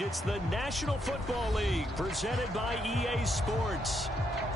It's the National Football League presented by EA Sports.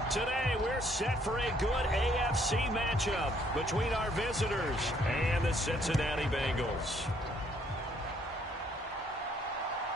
Today, we're set for a good AFC matchup between our visitors and the Cincinnati Bengals.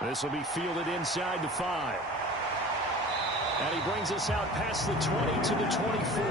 This will be fielded inside the 5. And he brings us out past the 20 to the 24.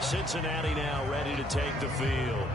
Cincinnati now ready to take the field.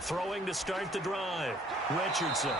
Throwing to start the drive. Richardson.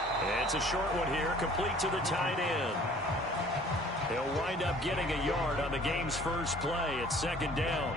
It's a short one here, complete to the tight end. He'll wind up getting a yard on the game's first play. It's second down.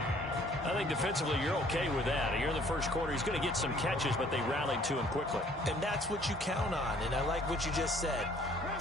I think defensively you're okay with that. Here in the first quarter, he's going to get some catches, but they rallied to him quickly. And that's what you count on, and I like what you just said.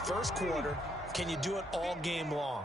First quarter, can you do it all game long?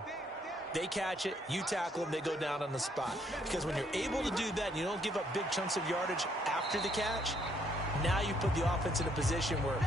They catch it, you tackle them, they go down on the spot. Because when you're able to do that and you don't give up big chunks of yardage after the catch, now you put the offense in a position where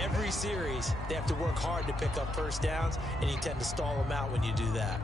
every series they have to work hard to pick up first downs, and you tend to stall them out when you do that.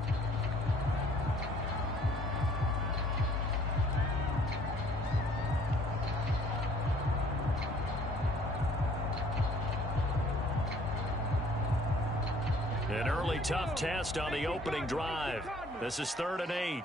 An early tough test on the opening drive. This is 3rd and 8.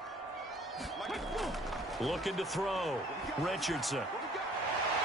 Looking to throw. Richardson.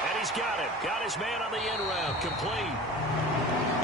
And he's got it. Got his man on the end route. Complete.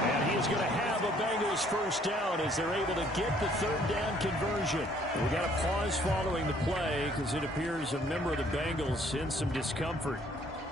And he is going to have a Bengals first down as they're able to get the 3rd down conversion. We got a pause following the play because it appears a member of the Bengals in some discomfort.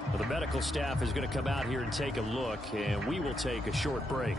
Well, the medical staff is going to come out here and take a look, and we will take a short break.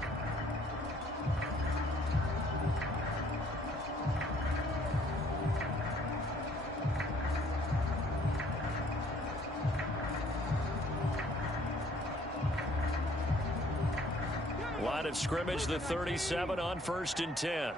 Line of scrimmage, the 37 on 1st and 10.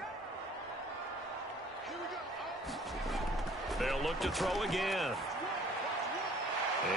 They'll look to throw again.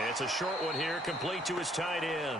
It's a short one here, complete to his tight end.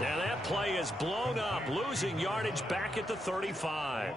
Now that play is blown up, losing yardage back at the 35.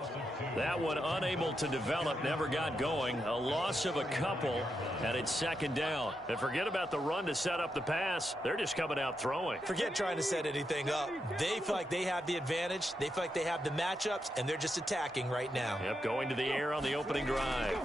That one unable to develop, never got going. A loss of a couple, and it's 2nd down. And forget about the run to set up the pass. They're just coming out throwing. Forget trying to set anything up. They feel like they have the advantage. They feel like they have the matchups, and they're just attacking right now. Yep, going to the air on the opening drive.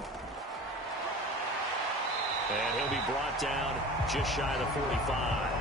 And he'll be brought down just shy of the 45.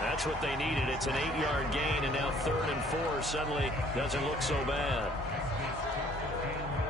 That's what they needed. It's an 8-yard gain, and now 3rd and 4 suddenly doesn't look so bad.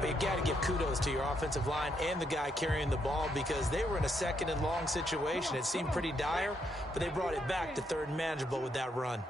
But you got to give kudos to your offensive line and the guy carrying the ball because they were in a 2nd and long situation. It seemed pretty dire, but they brought it back to 3rd and manageable with that run.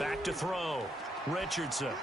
Back to throw. Richardson.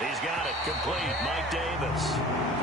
He's got it. Complete. Mike Davis.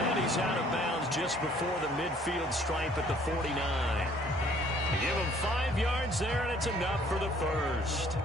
And he's out of bounds just before the midfield stripe at the 49. Give him 5 yards there, and it's enough for the first.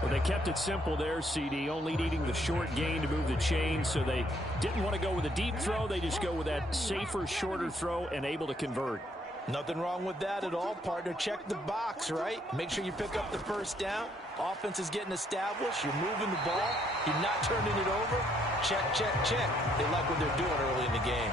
Well, they kept it simple there, CD, only needing the short gain to move the chain, so they didn't want to go with a deep throw. They just go with that safer, shorter throw and able to convert. Nothing wrong with that at all, partner. Check the box, right? Make sure you pick up the first down. Offense is getting established. You're moving the ball. You're not turning it over. Check, check, check. They like what they're doing early in the game.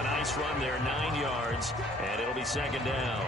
A nice run there, 9 yards, and it'll be 2nd down.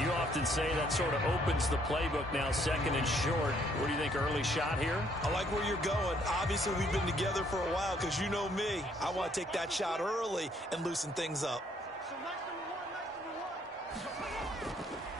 You often say that sort of opens the playbook now, 2nd and short. What do you think, early shot here? I like where you're going. Obviously, we've been together for a while because you know me. I want to take that shot early and loosen things up.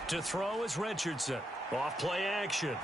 To throw is Richardson. Off play action.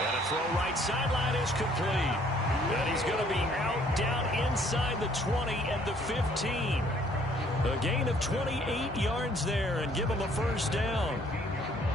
And a throw right sideline is complete. And he's going to be out down inside the 20 at the 15. A gain of 28 yards there and give him a first down.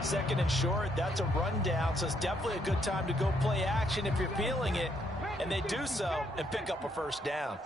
2nd and short, that's a rundown, so it's definitely a good time to go play action if you're feeling it. And they do so and pick up a first down.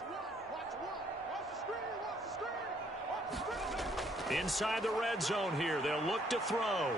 Inside the red zone here, they'll look to throw.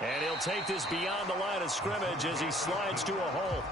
And he'll take this beyond the line of scrimmage as he slides to a hole.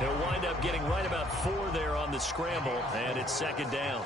He'll wind up getting right about 4 there on the scramble, and it's 2nd down.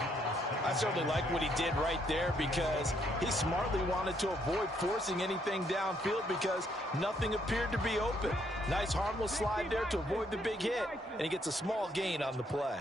I certainly like what he did right there because he smartly wanted to avoid forcing anything downfield because nothing appeared to be open. Nice harmless slide there to avoid the big hit, and he gets a small gain on the play.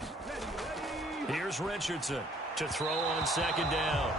Here's Richardson to throw on second down.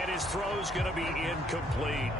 And his throw's going to be incomplete.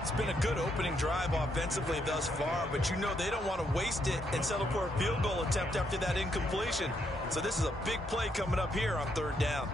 It's been a good opening drive offensively thus far, but you know they don't want to waste it and settle for a field goal attempt after that incompletion. So this is a big play coming up here on third down.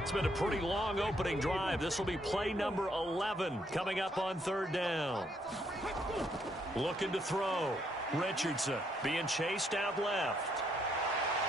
It's been a pretty long opening drive. This will be play number 11 coming up on third down. Looking to throw. Richardson being chased out left.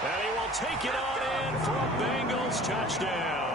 And he will take it on in for a Bengals touchdown.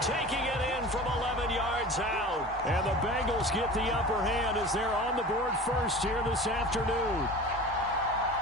Taking it in from 11 yards out. And the Bengals get the upper hand as they're on the board first here this afternoon.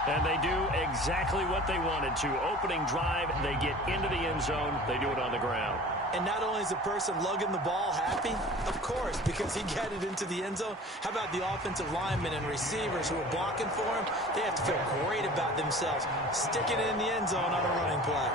And they do exactly what they wanted to. Opening drive, they get into the end zone. They do it on the ground. And not only is the person lugging the ball happy, of course, because he got it into the end zone. How about the offensive linemen and receivers who are blocking for him? They have to feel great about themselves, sticking it in the end zone on a running play.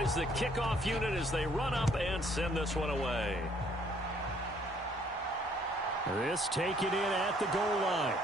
Is the kickoff unit as they run up and send this one away. This taken in at the goal line.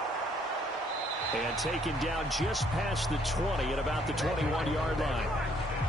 And taken down just past the 20 at about the 21-yard line.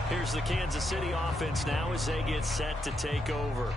Here's the Kansas City offense now as they get set to take over.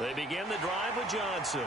They begin the drive with Johnson.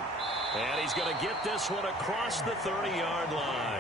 And he's going to get this one across the 30-yard line.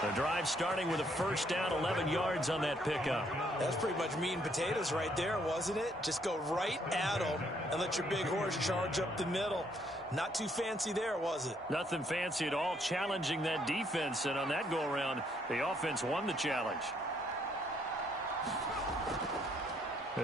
The drive starting with a first down, 11 yards on that pickup. That's pretty much meat and potatoes right there, wasn't it? Just go right at them and let your big horse charge up the middle. Not too fancy there, was it? Nothing fancy at all, challenging that defense. And on that go-around, the offense won the challenge.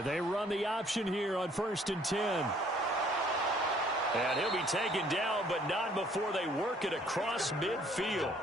They run the option here on 1st and 10. And he'll be taken down, but not before they work it across midfield.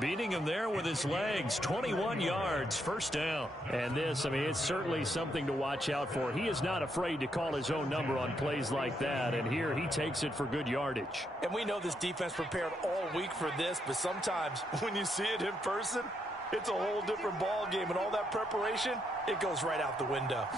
Beating him there with his legs, 21 yards, first down. And this, I mean, it's certainly something to watch out for. He is not afraid to call his own number on plays like that, and here he takes it for good yardage. And we know this defense prepared all week for this, but sometimes when you see it in person, it's a whole different ball game, and all that preparation, it goes right out the window.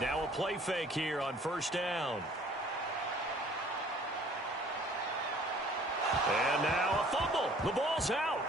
Now a play fake here on first down. And now a fumble. The ball's out.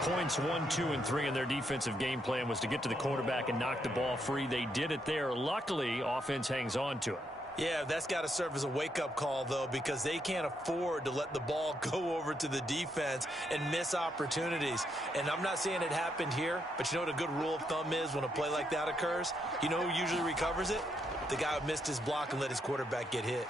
Points 1, 2, and 3 in their defensive game plan was to get to the quarterback and knock the ball free. They did it there. Luckily, offense hangs on to it. Yeah, that's got to serve as a wake-up call, though, because they can't afford to let the ball go over to the defense and miss opportunities. And I'm not saying it happened here, but you know what a good rule of thumb is when a play like that occurs? You know who usually recovers it? The guy who missed his block and let his quarterback get hit.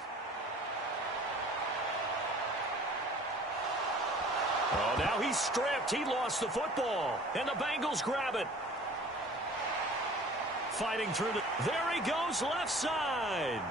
Oh, now he's stripped. He lost the football. And the Bengals grab it. Fighting through the... There he goes, left side.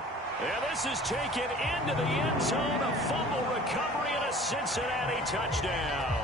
And this is taken into the end zone. A fumble recovery and a Cincinnati touchdown.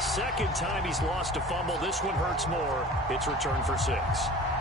Second time he's lost a fumble. This one hurts more. It's returned for 6.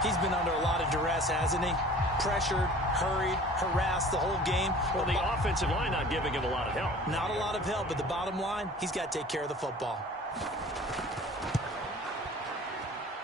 He's been under a lot of duress, hasn't he? Pressured, hurried, harassed the whole game. Well, the offensive line not giving him a lot of help. Not a lot of help, but the bottom line, he's got to take care of the football.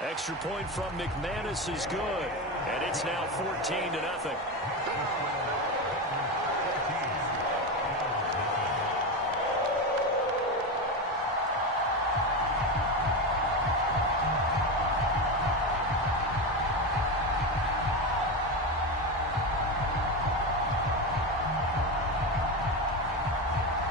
Extra point from McManus is good. And it's now 14-0.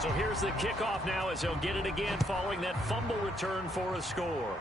So here's the kickoff now as he'll get it again following that fumble return for a score.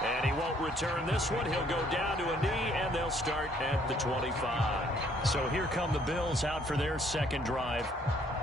And he won't return this one. He'll go down to a knee, and they'll start at the 25. So here come the Bills out for their second drive.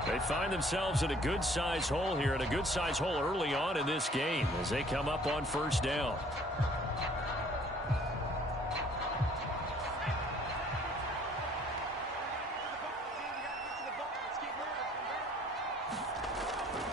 They find themselves in a good-sized hole here, and a good-sized hole early on in this game as they come up on first down.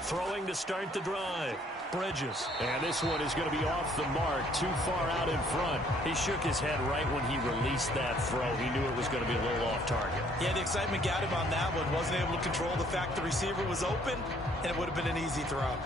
Throwing to start the drive. Bridges. And this one is going to be off the mark, too far out in front. He shook his head right when he released that throw. He knew it was going to be a little off target. Yeah, the excitement got him on that one. Wasn't able to control the fact the receiver was open, and it would have been an easy throw.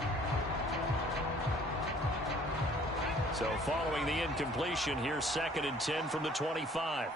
So following the incompletion, here's 2nd and 10 from the 25.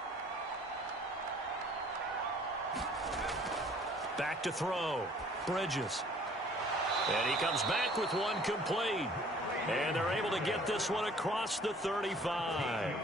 Back to throw. Bridges. And he comes back with one complete. And they're able to get this one across the 35.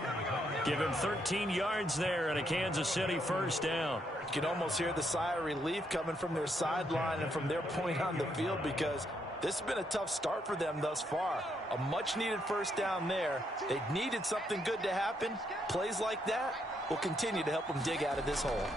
Give him 13 yards there and a Kansas City first down. You can almost hear the sigh of relief coming from their sideline and from their point on the field, because this has been a tough start for them thus far. A much-needed first down there. They needed something good to happen. Plays like that will continue to help them dig out of this hole.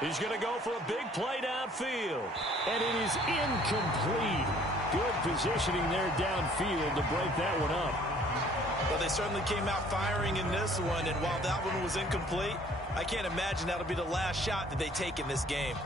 He's going to go for a big play downfield. And it is incomplete. Good positioning there downfield to break that one up. Well, they certainly came out firing in this one, and while that one was incomplete, I can't imagine that'll be the last shot that they take in this game.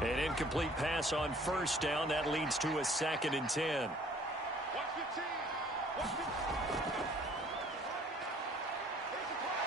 An incomplete pass on first down. That leads to a 2nd and 10.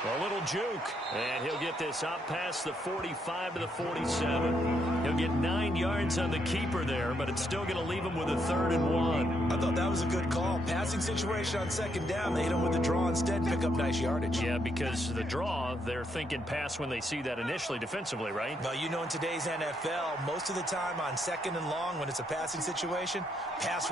A little juke, and he'll get this up past the 45 to the 47. He'll get 9 yards on the keeper there, but it's still going to leave him with a 3rd and 1. I thought that was a good call. Passing situation on 2nd down. They hit him with the draw instead, pick up nice yardage. Yeah, because the draw, they're thinking pass when they see that initially defensively, right? Well, you know, in today's NFL, most of the time on 2nd and long, when it's a passing situation, pass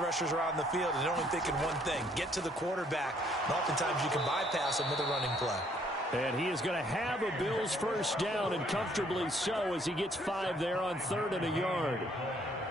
rushers are on the field, and they're only thinking one thing: get to the quarterback. And oftentimes you can bypass them with a running play. And he is going to have a Bills first down, and comfortably so, as he gets 5 there on 3rd and a yard.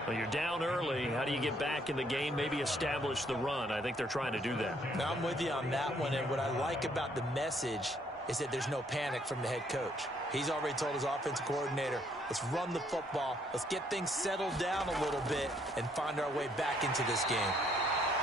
Well, you're down early. How do you get back in the game? Maybe establish the run. I think they're trying to do that. Now, I'm with you on that one, and what I like about the message is that there's no panic from the head coach. He's already told his offensive coordinator, let's run the football, let's get things settled down a little bit, and find our way back into this game.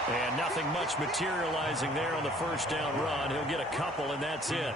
And nothing much materializing there on the first down run. He'll get a couple, and that's it.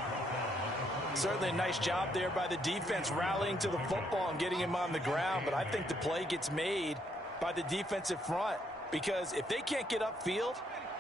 Certainly a nice job there by the defense rallying to the football and getting him on the ground, but I think the play gets made by the defensive front, because if they can't get upfield,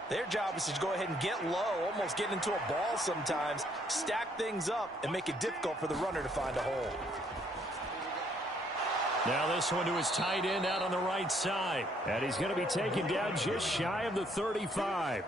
their job is to go ahead and get low, almost get into a ball sometimes, stack things up, and make it difficult for the runner to find a hole. Now this one to his tight end out on the right side. And he's going to be taken down just shy of the 35.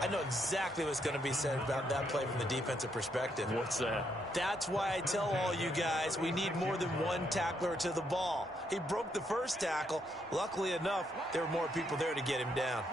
I know exactly what's going to be said about that play from the defensive perspective. What's that? That's why I tell all you guys we need more than one tackler to the ball. He broke the first tackle. Luckily enough, there were more people there to get him down.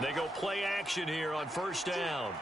They go play action here on first down.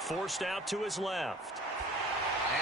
Forced out to his left.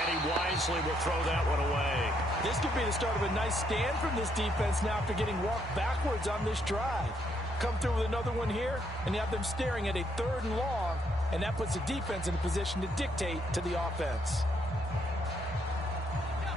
And he wisely will throw that one away. This could be the start of a nice stand from this defense now after getting walked backwards on this drive. Come through with another one here, and you have them staring at a 3rd and long, and that puts the defense in a position to dictate to the offense.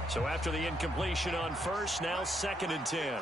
So after the incompletion on first, now 2nd and 10.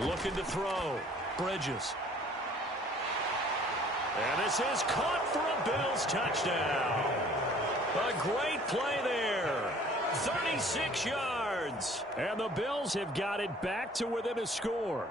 Looking to throw. Bridges. And this is caught for a Bills touchdown. A great play there. 36 yards. And the Bills have got it back to within a score.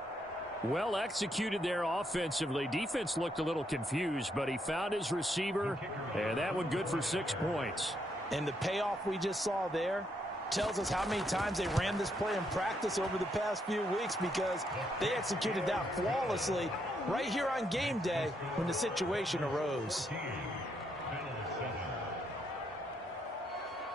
Well executed there offensively. Defense looked a little confused, but he found his receiver, and that one good for 6 points. And the payoff we just saw there tells us how many times they ran this play in practice over the past few weeks, because they executed that flawlessly right here on game day when the situation arose.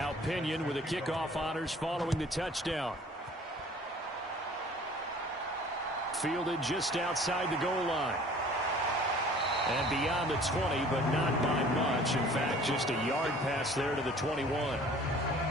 Now Pinion with the kickoff honors following the touchdown. Fielded just outside the goal line. And beyond the 20, but not by much. In fact, just a yard pass there to the 21.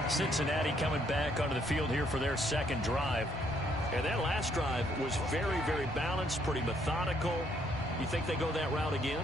Cincinnati coming back onto the field here for their second drive. And that last drive was very, very balanced, pretty methodical. You think they go that route again?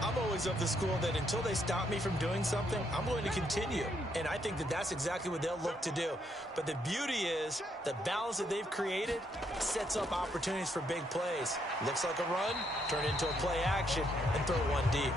I'm always of the school that until they stop me from doing something, I'm going to continue. And I think that that's exactly what they'll look to do. But the beauty is the balance that they've created sets up opportunities for big plays. Looks like a run, turn it into a play action, and throw one deep.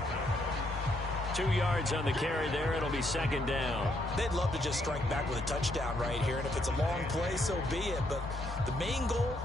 2 yards on the carry there. It'll be second down. They'd love to just strike back with a touchdown right here. And if it's a long play, so be it. But the main goal,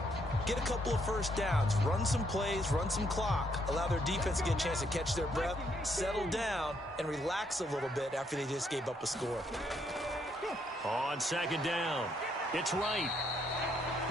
get a couple of first downs, run some plays, run some clock, allow their defense to get a chance to catch their breath, settle down, and relax a little bit after they just gave up a score. On second down, it's Wright.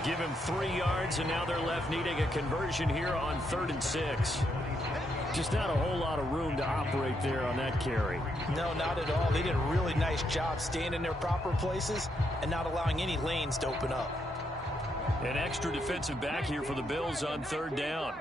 Give him 3 yards, and now they're left needing a conversion here on 3rd and 6. Just not a whole lot of room to operate there on that carry. No, not at all. They did a really nice job staying in their proper places and not allowing any lanes to open up. An extra defensive back here for the Bills on 3rd down.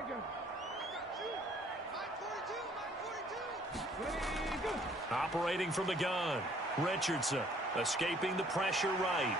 Operating from the gun, Richardson escaping the pressure right.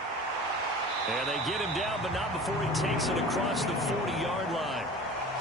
And they get him down, but not before he takes it across the 40-yard line.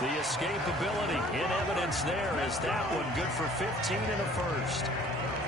The escapability in evidence there as that one good for 15 and a first.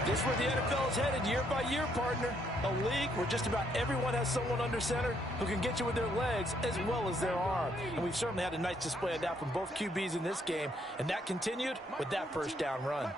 This is where the NFL is headed year by year, partner. A league where just about everyone has someone under center who can get you with their legs as well as their arm. And we've certainly had a nice display of that from both QBs in this game. And that continued with that first down run.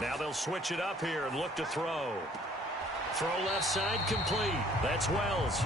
Now they'll switch it up here and look to throw. Throw left side complete. That's Wells.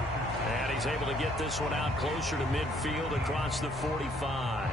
And he's able to get this one out closer to midfield across the 45.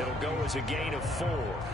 It'll go as a gain of 4,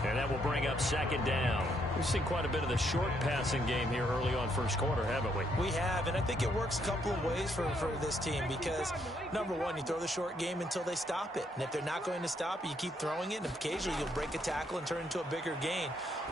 and that will bring up second down. We've seen quite a bit of the short passing game here early on first quarter, haven't we? We have, and I think it works a couple of ways for this team because, number one, you throw the short game until they stop it. And if they're not going to stop it, you keep throwing it, and occasionally you'll break a tackle and turn it into a bigger gain.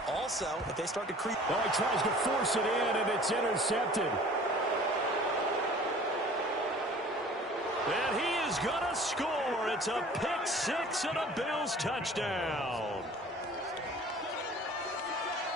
Also, if they start to creep... Oh, he tries to force it in, and it's intercepted. And he is going to score. It's a pick six and a Bills touchdown.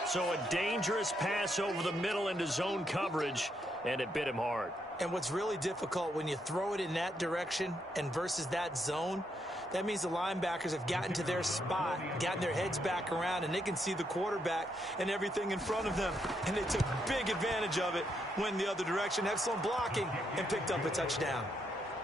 So a dangerous pass over the middle into zone coverage, and it bit him hard. And what's really difficult when you throw it in that direction and versus that zone, that means the linebackers have gotten to their spot, gotten their heads back around, and they can see the quarterback and everything in front of them. And they took big advantage of it, went the other direction, excellent blocking, and picked up a touchdown.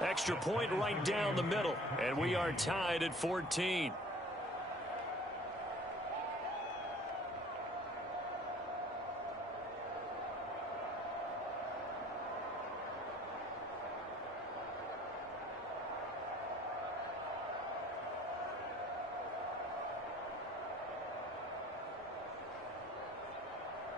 Extra point right down the middle, and we are tied at 14.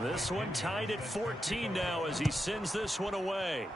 This one tied at 14 now as he sends this one away.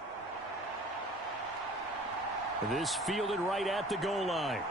This fielded right at the goal line.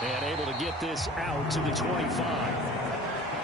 And able to get this out to the 25.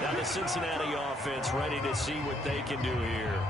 Now the Cincinnati offense ready to see what they can do here.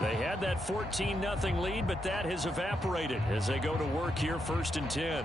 They had that 14-0 lead, but that has evaporated as they go to work here 1st and 10.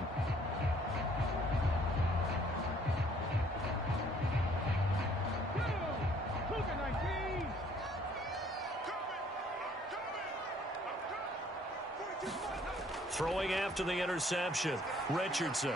Throwing after the interception, Richardson.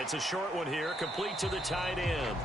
It's a short one here, complete to the tight end.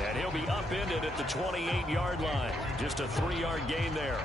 And he'll be upended at the 28-yard line. Just a 3-yard gain there.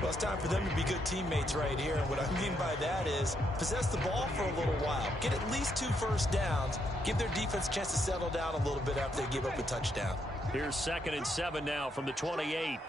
Well, it's time for them to be good teammates right here. And what I mean by that is possess the ball for a little while. Get at least 2 first downs. Give their defense a chance to settle down a little bit after they give up a touchdown. Here's 2nd and 7 now from the 28.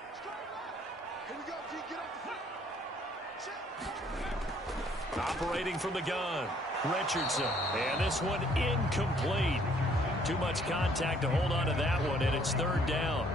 Operating from the gun, Richardson. And this one incomplete. Too much contact to hold on to that one, and it's third down.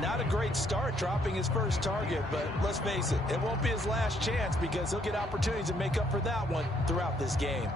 Not a great start dropping his first target, but let's face it, it won't be his last chance because he'll get opportunities to make up for that one throughout this game.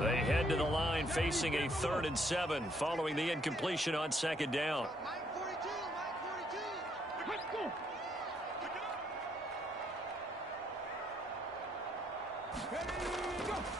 They head to the line facing a 3rd and 7 following the incompletion on second down.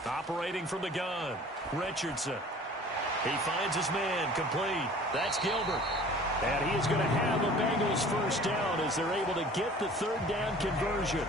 Operating from the gun, Richardson. He finds his man, complete. That's Gilbert. And he is going to have the Bengals first down as they're able to get the 3rd down conversion.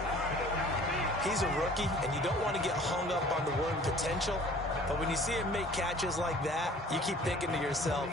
He's a rookie, and you don't want to get hung up on the word potential. But when you see him make catches like that, you keep thinking to yourself,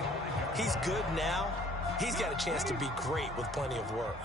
he's good now. He's got a chance to be great with plenty of work.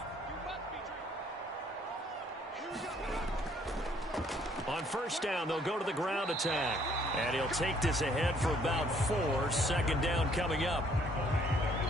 On first down, they'll go to the ground attack. And he'll take this ahead for about 4. Second down coming up.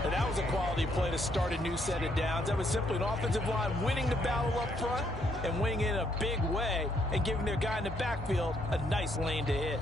And that was a quality play to start a new set of downs. That was simply an offensive line winning the battle up front and winning in a big way and giving their guy in the backfield a nice lane to hit.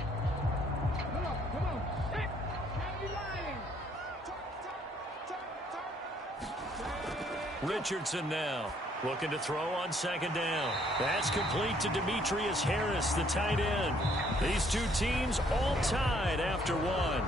Richardson now looking to throw on second down. That's complete to Demetrius Harris, the tight end. These two teams all tied after one.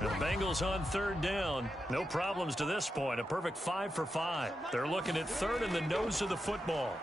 The Bengals on third down. No problems to this point. A perfect 5 for 5. They're looking at third in the nose of the football.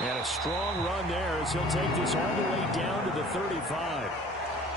And a strong run there as he'll take this all the way down to the 35.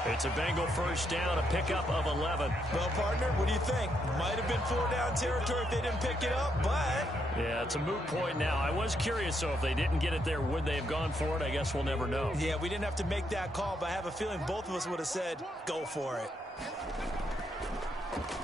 It's a Bengal first down, a pickup of 11. Well, partner, what do you think? Might have been 4-down territory if they didn't pick it up, but... Yeah, it's a moot point now. I was curious, so if they didn't get it there, would they have gone for it? I guess we'll never know. Yeah, we didn't have to make that call, but I have a feeling both of us would have said, go for it.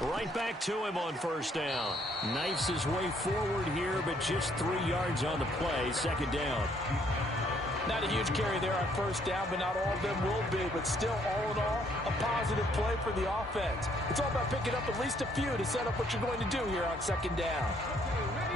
Right back to him on first down. Knifes his way forward here, but just 3 yards on the play. Second down. Not a huge carry there on first down, but not all of them will be. But still, all in all, a positive play for the offense. It's all about picking up at least a few to set up what you're going to do here on second down.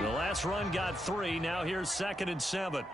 The last run got 3. Now here's 2nd and 7.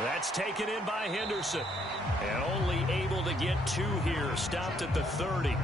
That's taken in by Henderson. And only able to get 2 here. Stopped at the 30.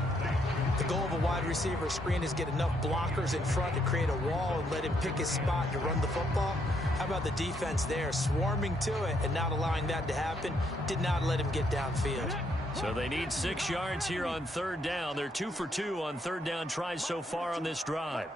The goal of a wide receiver screen is get enough blockers in front to create a wall and let him pick his spot to run the football. How about the defense there, swarming to it and not allowing that to happen? Did not let him get downfield. So they need 6 yards here on third down. They're 2 for 2 on third down tries so far on this drive.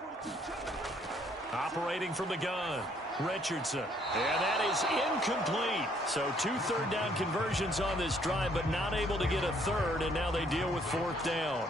Operating from the gun, Richardson. And that is incomplete. So 2 third down conversions on this drive, but not able to get a third, and now they deal with 4th down.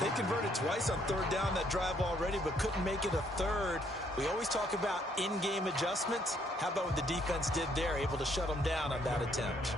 They converted twice on third down that drive already, but couldn't make it a third. We always talk about in-game adjustments. How about what the defense did there, able to shut them down on that attempt?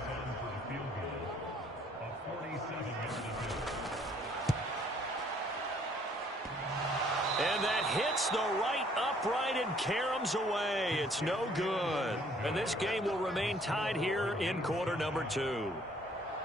And that hits the right upright and caroms away. It's no good. And this game will remain tied here in quarter number 2.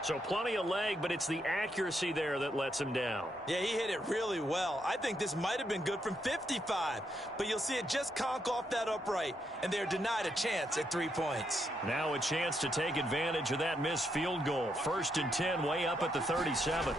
So plenty of leg, but it's the accuracy there that lets him down. Yeah, he hit it really well. I think this might have been good from 55, but you'll see it just conk off that upright, and they're denied a chance at 3 points. Now a chance to take advantage of that missed field goal. 1st and 10, way up at the 37.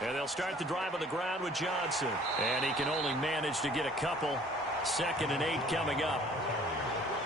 And they'll start the drive on the ground with Johnson. And he can only manage to get a couple. 2nd and 8 coming up.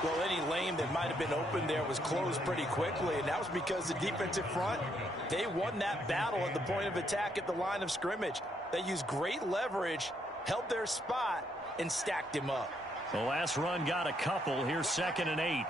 Well, any lane that might have been open there was closed pretty quickly, and that was because the defensive front, they won that battle at the point of attack at the line of scrimmage. They used great leverage, held their spot, and stacked him up. The last run got a couple. Here's 2nd and 8.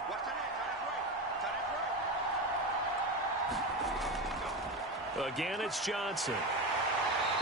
Again, it's Johnson.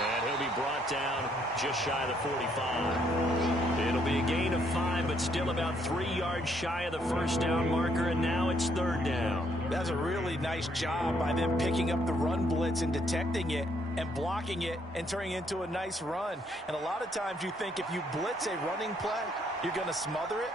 And he'll be brought down just shy of the 45. It'll be a gain of 5, but still about 3 yards shy of the first down marker, and now it's 3rd down. That's a really nice job by them picking up the run blitz and detecting it and blocking it and turning it into a nice run. And a lot of times you think if you blitz a running play, you're going to smother it.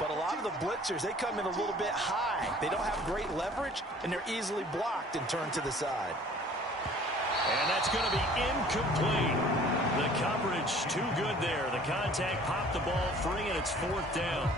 But a lot of the blitzers, they come in a little bit high. They don't have great leverage, and they're easily blocked and turned to the side. And that's going to be incomplete. The coverage too good there. The contact popped the ball free, and it's 4th down.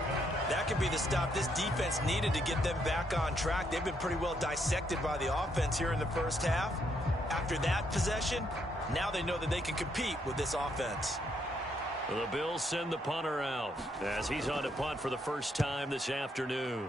That could be the stop this defense needed to get them back on track. They've been pretty well dissected by the offense here in the first half. After that possession, now they know that they can compete with this offense. The Bills send the punter out as he's on to punt for the first time this afternoon.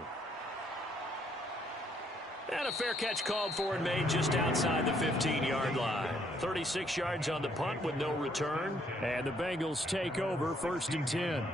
And a fair catch called for and made just outside the 15-yard line. 36 yards on the punt with no return. And the Bengals take over 1st and 10.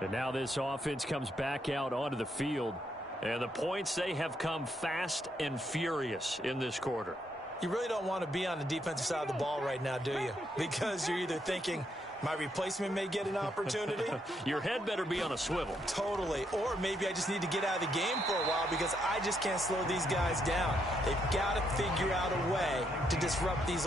And now this offense comes back out onto the field. And the points, they have come fast and furious in this quarter. You really don't want to be on the defensive side of the ball right now, do you? Because you're either thinking, my replacement may get an opportunity. Your head better be on a swivel. Totally. Or maybe I just need to get out of the game for a while because I just can't slow these guys down. They've got to figure out a way to disrupt these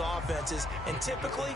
offenses. And typically,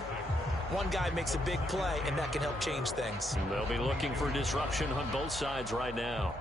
one guy makes a big play, and that can help change things. They'll be looking for disruption on both sides right now.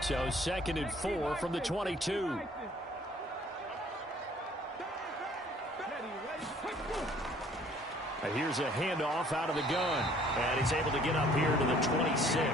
So 2nd and 4 from the 22. Here's a handoff out of the gun. And he's able to get up here to the 26.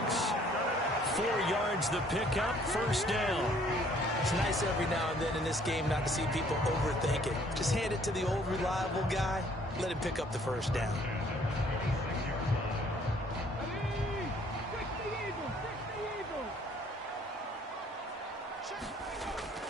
4 yards the pickup, 1st down. It's nice every now and then in this game not to see people overthink it. Just hand it to the old reliable guy. Let him pick up the 1st down.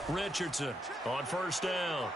Richardson on 1st down.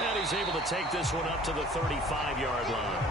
And he's able to take this one up to the 35-yard line.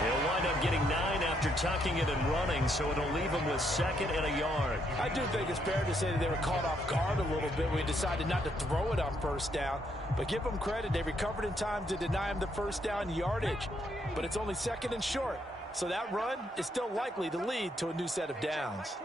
He'll wind up getting 9 after tucking it and running, so it'll leave him with 2nd and a yard. I do think it's fair to say that they were caught off guard a little bit when he decided not to throw it on 1st down. But give them credit. They recovered in time to deny him the 1st down yardage. But it's only 2nd and short. So that run is still likely to lead to a new set of downs.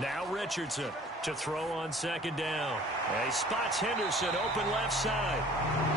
Now Richardson to throw on 2nd down. And he spots Henderson open left side.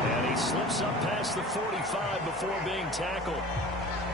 And he slips up past the 45 before being tackled.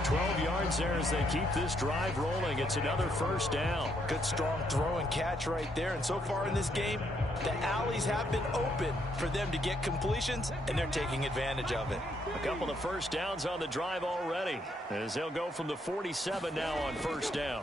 12 yards there as they keep this drive rolling. It's another 1st down. Good strong throw and catch right there. And so far in this game, the alleys have been open for them to get completions, and they're taking advantage of it. A couple of 1st downs on the drive already as they'll go from the 47 now on 1st down.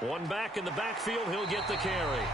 One back in the backfield, he'll get the carry.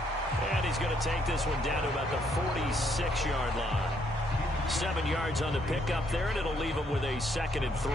And he's going to take this one down to about the 46-yard line. 7 yards on the pickup there, and it'll leave him with a 2nd and 3.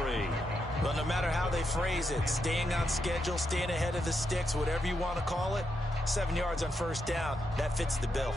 Well, no matter how they phrase it, staying on schedule, staying ahead of the sticks, whatever you want to call it, 7 yards on 1st down, that fits the bill.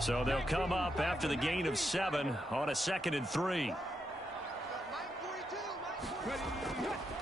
So they'll come up after the gain of 7 on a 2nd and 3.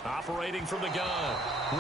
Operating from the gun,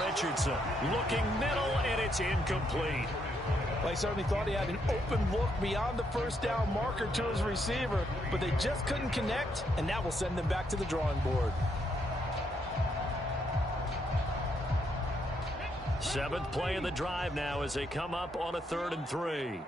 Richardson looking middle, and it's incomplete. Well, he certainly thought he had an open look beyond the 1st down marker to his receiver, but they just couldn't connect, and that will send them back to the drawing board. 7th play of the drive now as they come up on a 3rd and 3.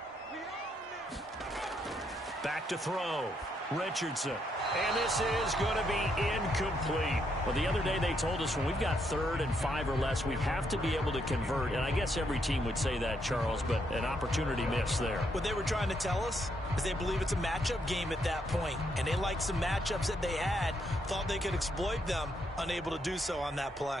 Back to throw, Richardson. And this is going to be incomplete. Well, the other day they told us when we've got 3rd and 5 or less, we have to be able to convert. And I guess every team would say that, Charles, but an opportunity missed there. What they were trying to tell us is they believe it's a matchup game at that point. And they liked some matchups that they had, thought they could exploit them, unable to do so on that play.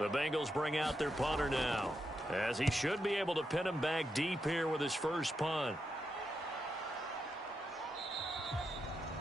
The Bengals bring out their punter now, as he should be able to pin him back deep here with his first punt.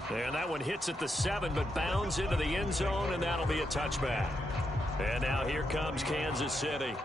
And that one hits at the 7, but bounds into the end zone, and that'll be a touchback. And now here comes Kansas City.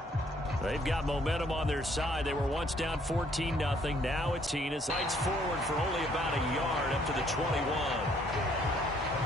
They've got momentum on their side. They were once down 14-0. Now it's Ncaa fights forward for only about a yard up to the 21.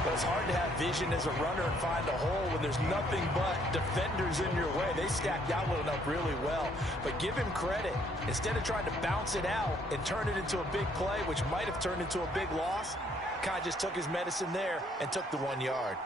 But it's hard to have vision as a runner and find a hole when there's nothing but defenders in your way. They stacked that one up really well. But give him credit. Instead of trying to bounce it out and turn it into a big play, which might have turned into a big loss, Ncaa just took his medicine there and took the 1 yard.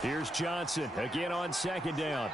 Here's Johnson again on 2nd down.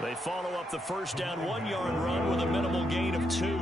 They follow up the 1st down 1-yard run with a minimal gain of 2.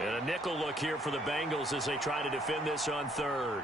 And a nickel look here for the Bengals as they try to defend this on third.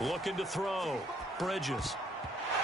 Looking to throw. Bridges.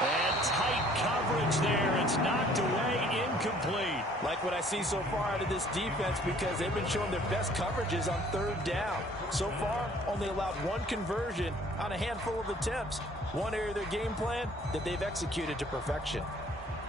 And tight coverage there. It's knocked away, incomplete. Like what I see so far out of this defense because they've been showing their best coverages on third down. So far, only allowed one conversion on a handful of attempts. One area of their game plan that they've executed to perfection.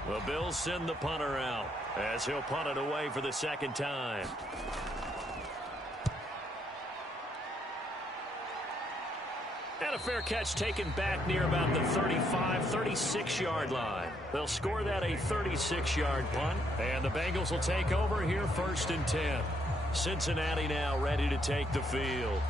The Bills send the punter out as he'll punt it away for the second time. And a fair catch taken back near about the 35, 36-yard line. They'll score that a 36-yard punt. And the Bengals will take over here 1st and 10. Cincinnati now ready to take the field.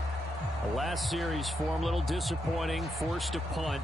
The last series for him, a little disappointing, forced to punt.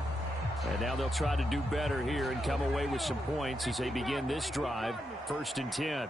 And now they'll try to do better here and come away with some points as they begin this drive, 1st and 10.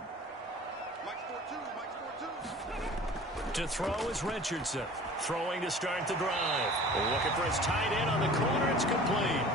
To throw is Richardson. Throwing to start the drive. Looking for his tight end on the corner. It's complete.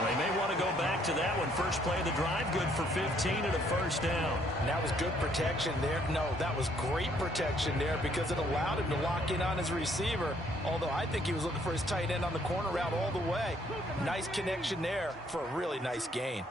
They may want to go back to that one. First play of the drive, good for 15 and a first down. And that was good protection there. No, that was great protection there because it allowed him to lock in on his receiver. Although I think he was looking for his tight end on the corner route all the way. Nice connection there for a really nice gain.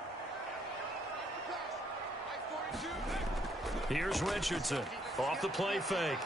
Here's Richardson. Off the play fake.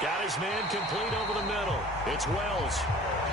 Got his man complete over the middle. It's Wells.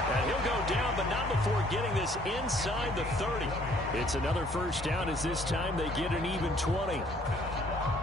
And he'll go down, but not before getting this inside the 30. It's another first down as this time they get an even 20.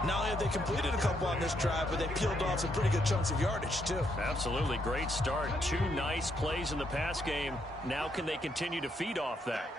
Not only have they completed a couple on this drive, but they peeled off some pretty good chunks of yardage, too. Absolutely great start. 2 nice plays in the pass game. Now can they continue to feed off that?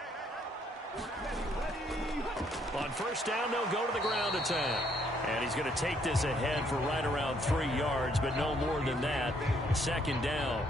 On first down, they'll go to the ground attack. And he's going to take this ahead for right around 3 yards, but no more than that. 2nd down.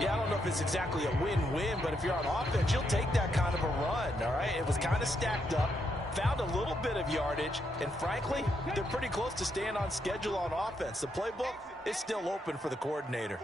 Yeah, I don't know if it's exactly a win-win, but if you're on offense, you'll take that kind of a run, all right? It was kind of stacked up, found a little bit of yardage, and frankly, they're pretty close to staying on schedule on offense. The playbook is still open for the coordinator.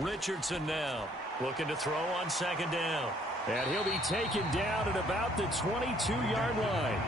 Richardson now looking to throw on 2nd down. And he'll be taken down at about the 22-yard line.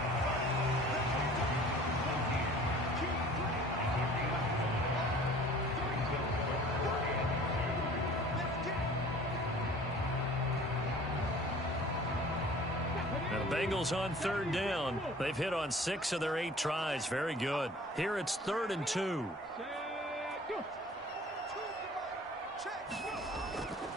The Bengals on 3rd down. They've hit on 6 of their 8 tries. Very good. Here it's 3rd and 2.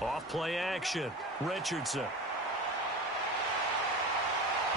Off play action. Richardson.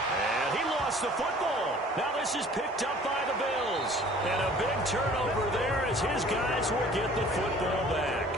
And he lost the football. Now this is picked up by the Bills. And a big turnover there as his guys will get the football back.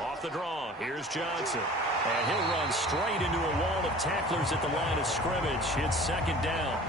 Off the draw, here's Johnson. And he'll run straight into a wall of tacklers at the line of scrimmage. It's 2nd down.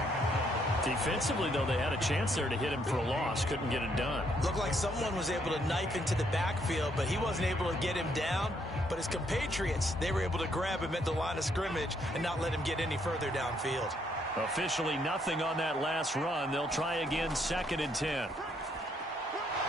Defensively, though, they had a chance there to hit him for a loss. Couldn't get it done. Looked like someone was able to knife into the backfield, but he wasn't able to get him down. But his compatriots, they were able to grab him at the line of scrimmage and not let him get any further downfield. Officially nothing on that last run. They'll try again, 2nd and 10.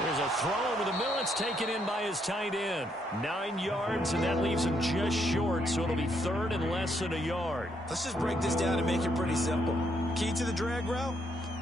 There's a throw over the middle. It's taken in by his tight end. 9 yards, and that leaves him just short, so it'll be 3rd and less than a yard. Let's just break this down and make it pretty simple. Key to the drag route,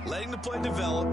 letting the play develop,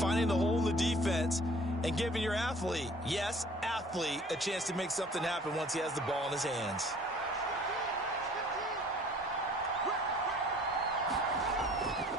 finding the hole in the defense, and giving your athlete, yes, athlete, a chance to make something happen once he has the ball in his hands.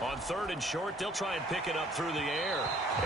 On 3rd and short, they'll try and pick it up through the air.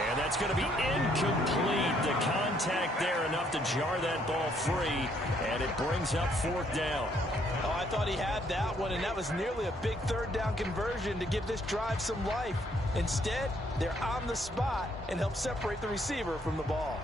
And that's going to be incomplete. The contact there enough to jar that ball free. And it brings up 4th down. Oh, I thought he had that one, and that was nearly a big 3rd down conversion to give this drive some life. Instead, they're on the spot and help separate the receiver from the ball.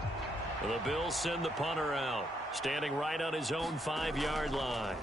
The Bills send the punter out, standing right on his own 5-yard line.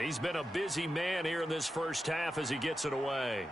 He's been a busy man here in this first half as he gets it away.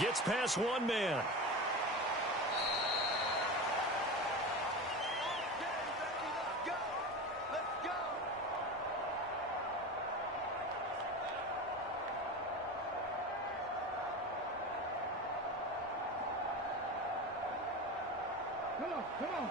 Gets past one man.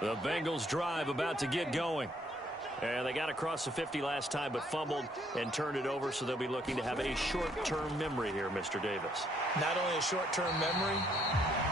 The Bengals drive about to get going. And they got across the 50 last time but fumbled and turned it over, so they'll be looking to have a short-term memory here, Mr. Davis. Not only a short-term memory,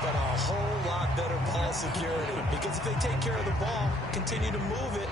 but a whole lot better ball security. Because if they take care of the ball, continue to move it,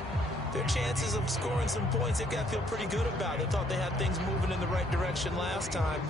their chances of scoring some points, they've got to feel pretty good about. They thought they had things moving in the right direction last time.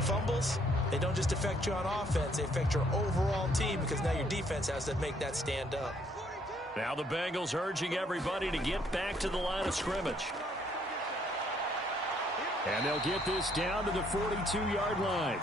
Fumbles, they don't just affect you on offense, they affect your overall team because now your defense has to make that stand up. Now the Bengals urging everybody to get back to the line of scrimmage. And they'll get this down to the 42-yard line.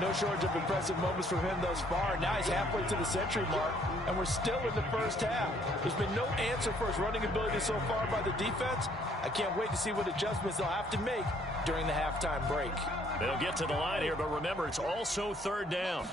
No shortage of impressive moments from him thus far. Now he's halfway to the century mark, and we're still in the first half. There's been no answer for his running ability so far by the defense. I can't wait to see what adjustments they'll have to make during the halftime break. They'll get to the line here, but remember, it's also third down.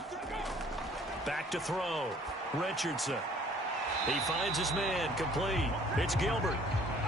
Back to throw. Richardson. He finds his man, complete. It's Gilbert.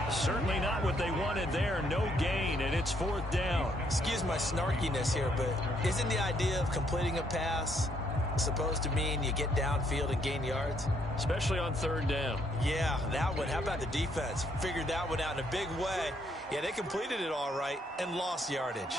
Certainly not what they wanted there. No gain, and it's fourth down. Excuse my snarkiness here, but isn't the idea of completing a pass supposed to mean you get downfield and gain yards? Especially on third down. Yeah, that one. How about the defense? Figured that one out in a big way. Yeah, they completed it all right and lost yardage.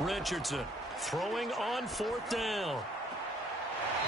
Richardson throwing on fourth down.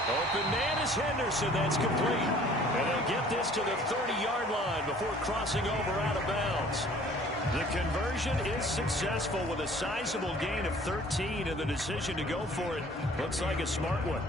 Open man is Henderson. That's complete. And they'll get this to the 30-yard line before crossing over out of bounds. The conversion is successful with a sizable gain of 13, and the decision to go for it looks like a smart one.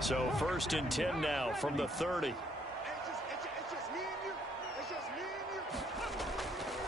So first and 10 now from the 30.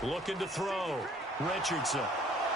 Looking to throw. Richardson.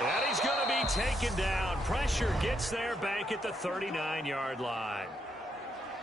And he's going to be taken down. Pressure gets there back at the 39-yard line.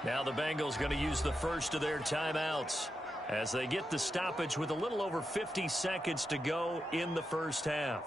Now the Bengals going to use the first of their timeouts as they get the stoppage with a little over 50 seconds to go in the first half.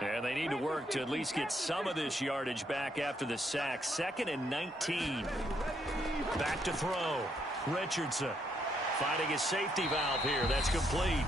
And they need to work to at least get some of this yardage back after the sack. 2nd and 19. Back to throw. Richardson finding his safety valve here. That's complete.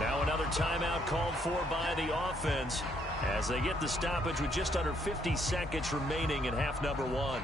Now another timeout called for by the offense as they get the stoppage with just under 50 seconds remaining in half number one.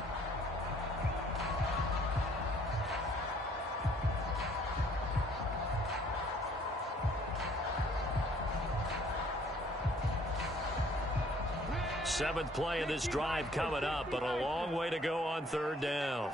Seventh play of this drive coming up, but a long way to go on third down.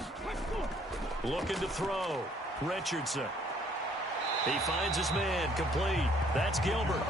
Looking to throw. Richardson. He finds his man, complete. That's Gilbert.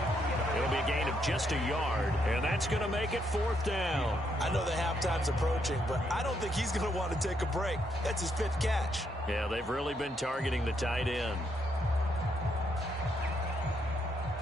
It'll be a gain of just a yard, and that's going to make it fourth down. I know the halftime's approaching, but I don't think he's going to want to take a break. That's his 5th catch. Yeah, they've really been targeting the tight end.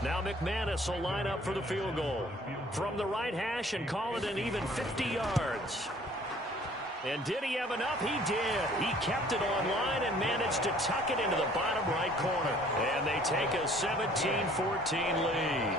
Now McManus will line up for the field goal. From the right hash and call it an even 50 yards. And did he have enough? He did. He kept it on line and managed to tuck it into the bottom right corner. And they take a 17-14 lead.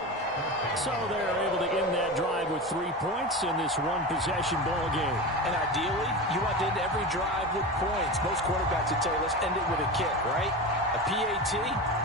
So they're able to end that drive with 3 points in this one-possession ball game. And ideally, you want to end every drive with points. Most quarterbacks would say, let's end it with a kick, right? A PAT,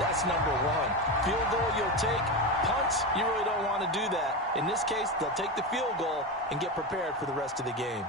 that's number one. Field goal you'll take. Punts, you really don't want to do that. In this case, they'll take the field goal and get prepared for the rest of the game.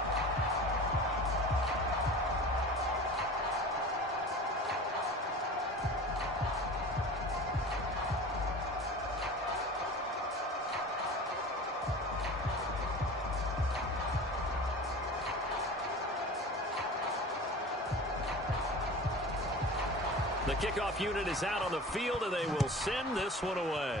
The kickoff unit is out on the field, and they will send this one away.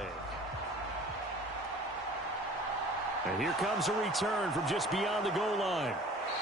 And here comes a return from just beyond the goal line.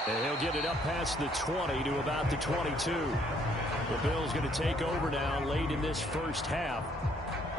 And he'll get it up past the 20 to about the 22. The Bills going to take over now late in this first half.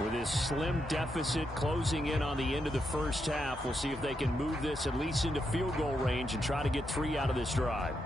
With this slim deficit closing in on the end of the first half, we'll see if they can move this at least into field goal range and try to get 3 out of this drive.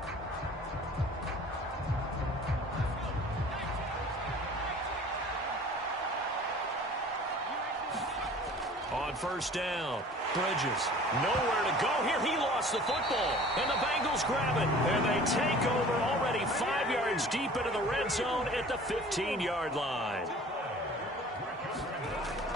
On first down, Bridges, nowhere to go here. He lost the football, and the Bengals grab it, and they take over already 5 yards deep into the red zone at the 15-yard line.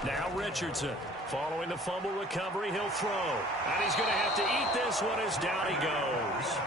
Now Richardson. Following the fumble recovery, he'll throw. And he's going to have to eat this one as down he goes.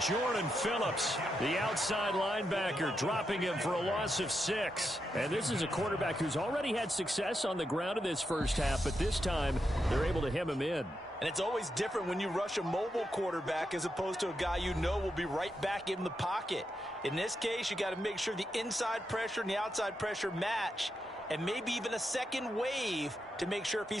Jordan Phillips, the outside linebacker, dropping him for a loss of 6. And this is a quarterback who's already had success on the ground in this first half, but this time they're able to hem him in. And it's always different when you rush a mobile quarterback as opposed to a guy you know will be right back in the pocket. In this case, you got to make sure the inside pressure and the outside pressure match, and maybe even a second wave to make sure if he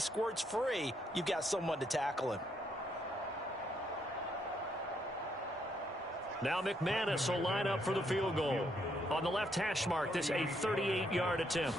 squirts free, you've got someone to tackle him. Now McManus will line up for the field goal. On the left hash mark, this a 38-yard attempt.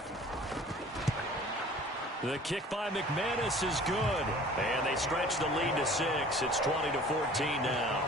The kick by McManus is good. And they stretch the lead to 6. It's 20-14 now.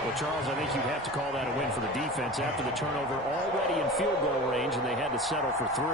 Well, Charles, I think you'd have to call that a win for the defense after the turnover already in field goal range, and they had to settle for 3.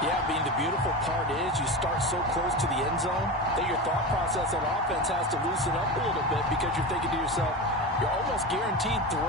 Yeah, being the beautiful part is you start so close to the end zone that your thought process on offense has to loosen up a little bit because you're thinking to yourself, you're almost guaranteed 3.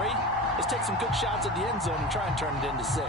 Let's take some good shots at the end zone and try and turn it into 6.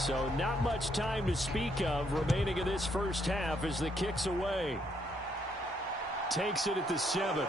So not much time to speak of remaining in this first half as the kick's away. Takes it at the 7.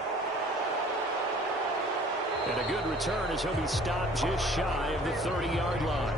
And a good return as he'll be stopped just shy of the 30-yard line.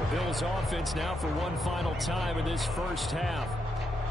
The Bills offense now for one final time in this first half.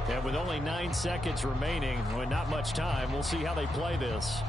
And with only 9 seconds remaining, with not much time, we'll see how they play this.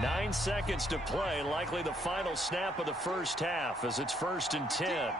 Nine seconds to play, likely the final snap of the first half as it's 1st and 10.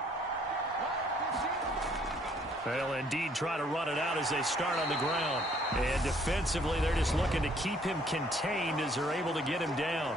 They'll indeed try to run it out as they start on the ground. And defensively, they're just looking to keep him contained as they're able to get him down.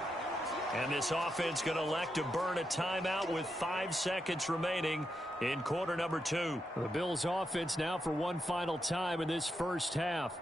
And this offense going to elect to burn a timeout with 5 seconds remaining in quarter number 2. The Bills offense now for one final time in this first half.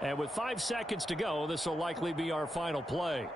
And with 5 seconds to go, this will likely be our final play.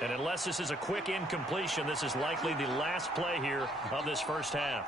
And unless this is a quick incompletion, this is likely the last play here of this first half.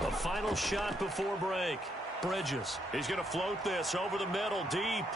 A final shot before break. Bridges. He's going to float this over the middle, deep.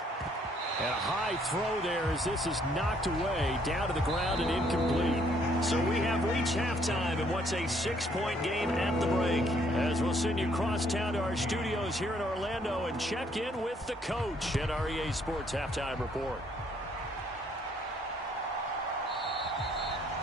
And a high throw there as this is knocked away, down to the ground and incomplete. So we have reached halftime in what's a 6-point game at the break. As we'll send you across town to our studios here in Orlando and check in with the coach at our EA Sports Halftime Report.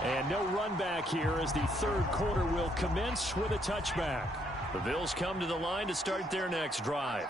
And no run back here as the third quarter will commence with a touchback. The Bills come to the line to start their next drive.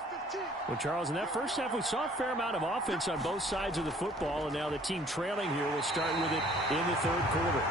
Well, Charles, in that first half, we saw a fair amount of offense on both sides of the football, and now the team trailing here will start with it in the third quarter.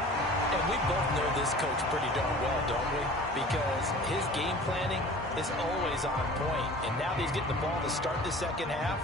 And we both know this coach pretty darn well, don't we? Because his game planning is always on point. And now that he's getting the ball to start the second half,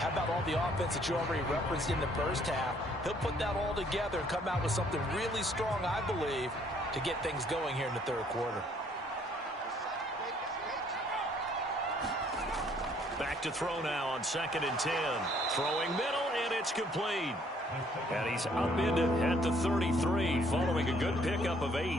how about all the offense that you already referenced in the first half? He'll put that all together and come out with something really strong, I believe, to get things going here in the third quarter. Back to throw now on 2nd and 10. Throwing middle, and it's complete. And he's upended at the 33, following a good pickup of 8.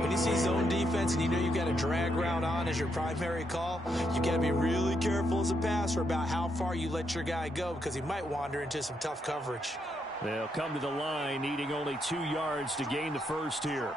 When you see zone defense and you know you've got a drag route on as your primary call, you got to be really careful as a passer about how far you let your guy go because he might wander into some tough coverage. They'll come to the line, needing only 2 yards to gain the first here.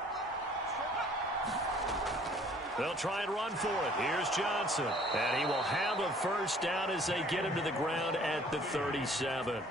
They'll try and run for it. Here's Johnson. And he will have a first down as they get him to the ground at the 37.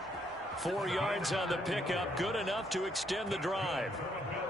4 yards on the pickup, good enough to extend the drive.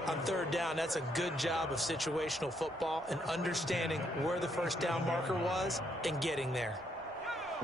On third down, that's a good job of situational football and understanding where the first down marker was and getting there.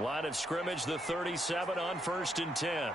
Line of scrimmage, the 37 on 1st and 10.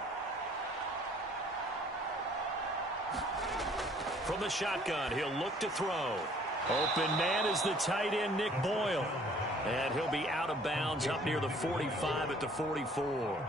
From the shotgun, he'll look to throw. Open man is the tight end, Nick Boyle. And he'll be out of bounds up near the 45 at the 44.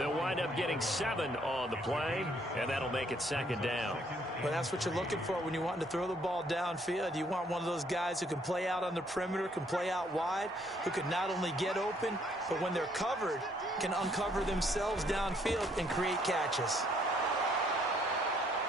They'll wind up getting 7 on the play, and that'll make it second down. But that's what you're looking for when you want to throw the ball downfield. You want one of those guys who can play out on the perimeter, can play out wide, who can not only get open, but when they're covered, can uncover themselves downfield and create catches.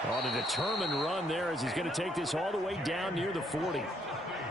On a determined run there as he's going to take this all the way down near the 40.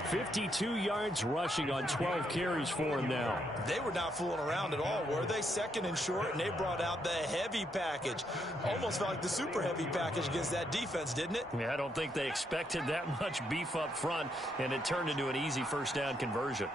52 yards rushing on 12 carries for him now. They were not fooling around at all, were they? Second and short, and they brought out the heavy package. Almost felt like the super heavy package against that defense, didn't it? Yeah, I don't think they expected that much beef up front, and it turned into an easy first down conversion.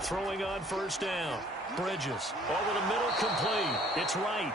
Throwing on first down. Bridges over the middle, complete. It's right.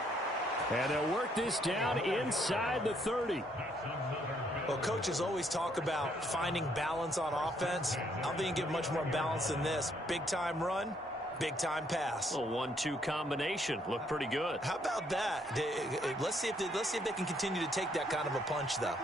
And they'll work this down inside the 30. Well, coaches always talk about finding balance on offense. I don't think you get much more balance than this. Big-time run, big-time pass. A 1-2 combination. Looked pretty good. How about that? Let's see if they can continue to take that kind of a punch, though.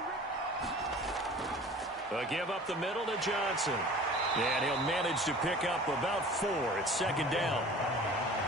A give up the middle to Johnson. And he'll manage to pick up about 4. It's second down.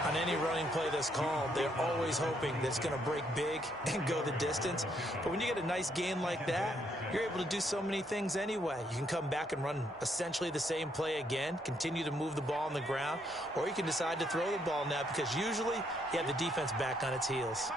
On any running play that's called, they're always hoping that it's going to break big and go the distance. But when you get a nice gain like that, you're able to do so many things anyway. You can come back and run essentially the same play again, continue to move the ball on the ground, or you can decide to throw the ball now because usually you have the defense back on its heels.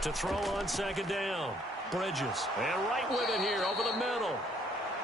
To throw on second down. Bridges. And right with it here over the middle.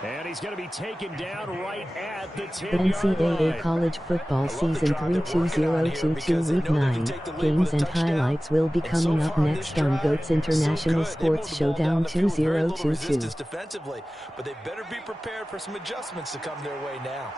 And he's going to be taken down right at the 10-yard line. NCAA College Football Season 3-2022 Week 9. Games and highlights will be coming up next on GOATS International Sports Showdown 2022. Defensively, but they better be prepared for some adjustments to come their way now.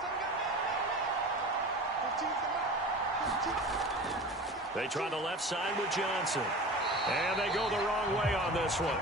They try the left side with Johnson. And they go the wrong way on this one.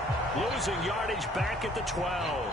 Losing yardage back at the 12.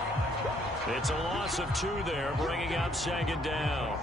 It's a loss of 2 there, bringing up second down.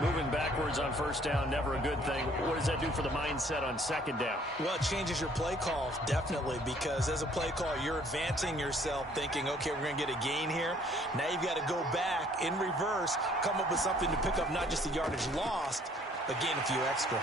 Moving backwards on first down, never a good thing. What does that do for the mindset on second down? Well, it changes your play call, definitely, because as a play call, you're advancing yourself thinking, okay, we're going to get a gain here. Now you've got to go back in reverse, come up with something to pick up not just the yardage lost, but gain a few extra.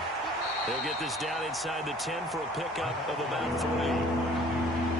They'll get this down inside the 10 for a pickup of about 3.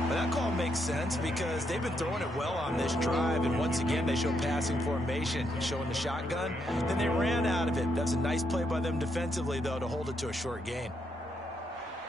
But that call makes sense because they've been throwing it well on this drive, and once again they show passing formation, showing the shotgun. Then they ran out of it. That's a nice play by them defensively, though, to hold it to a short gain.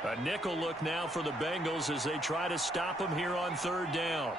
A nickel look now for the Bengals as they try to stop them here on third down.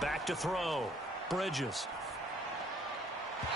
Back to throw. Bridges.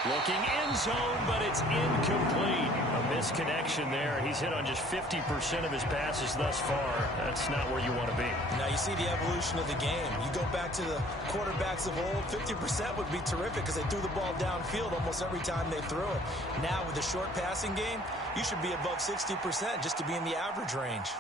Looking end zone, but it's incomplete. A misconnection there. He's hit on just 50% of his passes thus far. That's not where you want to be. Now you see the evolution of the game. You go back to the quarterbacks of old, 50% would be terrific because they threw the ball downfield almost every time they threw it. Now with the short passing game, you should be above 60% just to be in the average range.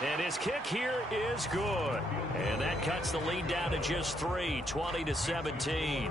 And his kick here is good. And that cuts the lead down to just 3, 20-17.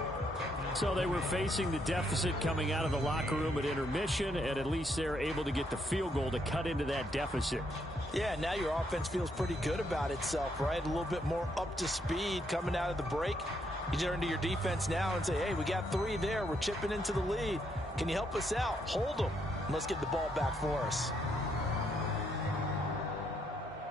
So they were facing the deficit coming out of the locker room at intermission, and at least they're able to get the field goal to cut into that deficit. Yeah, now your offense feels pretty good about itself, right? A little bit more up to speed coming out of the break. You turn to your defense now and say, hey, we got 3 there. We're chipping into the lead. Can you help us out? Hold them. And let's get the ball back for us.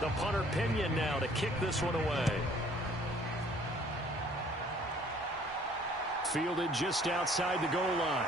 The punter Pinion now to kick this one away. Fielded just outside the goal line.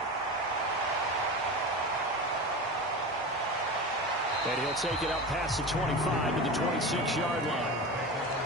And he'll take it up past the 25 to the 26-yard line.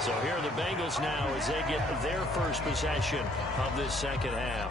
So here are the Bengals now as they get their first possession of this second half.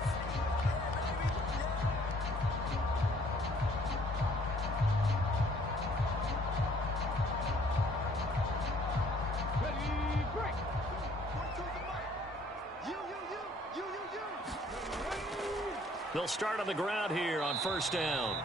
They'll start on the ground here on first down.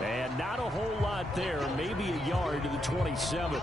And not a whole lot there, maybe a yard to the 27.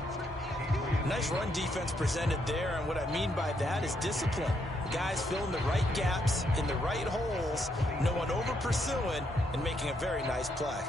Nice run defense presented there, and what I mean by that is discipline. Guys filling the right gaps in the right holes, no one over pursuing, and making a very nice play.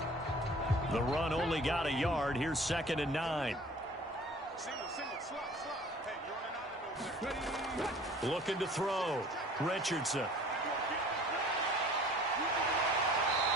The run only got a yard. Here's 2nd and 9. Looking to throw. Richardson.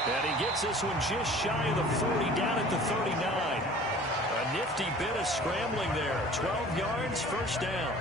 And he gets this one just shy of the 40, down at the 39. A nifty bit of scrambling there. 12 yards, first down.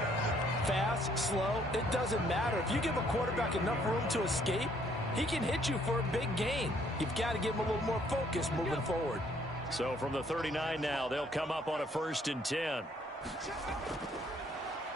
Fast, slow, it doesn't matter. If you give a quarterback enough room to escape, he can hit you for a big gain. You've got to give him a little more focus moving forward. So from the 39 now, they'll come up on a 1st and 10.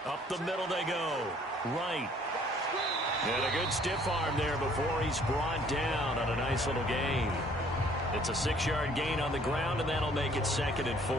Up the middle they go. Right. And a good stiff arm there before he's brought down on a nice little gain. It's a 6-yard gain on the ground, and that'll make it 2nd and 4.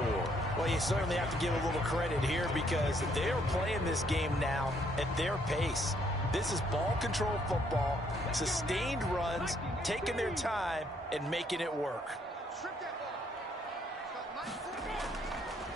Well, you certainly have to give a little credit here because they're playing this game now at their pace. This is ball control football, sustained runs, taking their time, and making it work.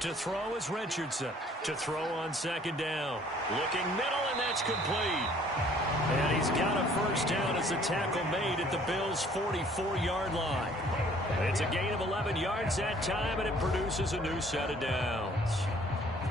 To throw is Richardson. To throw on 2nd down. Looking middle, and that's complete. And he's got a first down as the tackle made at the Bills' 44-yard line. It's a gain of 11 yards that time, and it produces a new set of downs.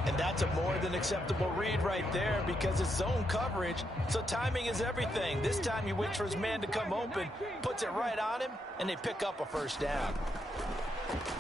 And that's a more than acceptable read right there because it's zone coverage, so timing is everything. This time he waits for his man to come open, puts it right on him, and they pick up a first down.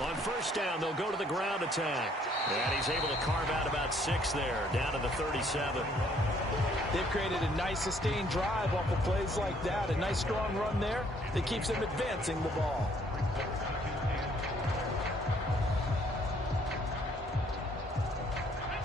On first down, they'll go to the ground attack. And he's able to carve out about 6 there, down to the 37. They've created a nice sustained drive off of plays like that. A nice strong run there that keeps them advancing the ball.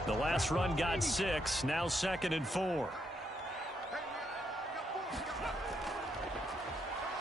The last run got 6, now 2nd and 4.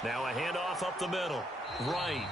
Now a handoff up the middle. Right.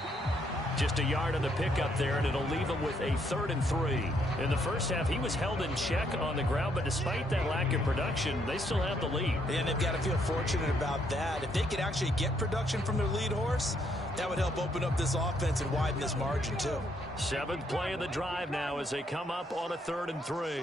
Just a yard on the pickup there, and it'll leave him with a 3rd and 3. In the first half, he was held in check on the ground, but despite that lack of production, they still have the lead. And they've got to feel fortunate about that. If they could actually get production from their lead horse, that would help open up this offense and widen this margin, too. 7th play of the drive now as they come up on a 3rd and 3.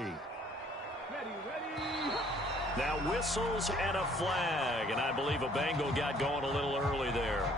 Now whistles and a flag, and I believe a Bengal got going a little early there.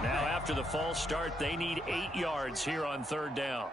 Now after the false start, they need 8 yards here on 3rd down.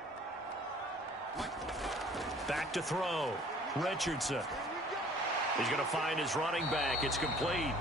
Back to throw. Richardson. He's going to find his running back. It's complete.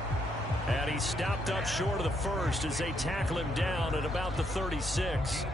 And he's stopped up short of the first as they tackle him down at about the 36.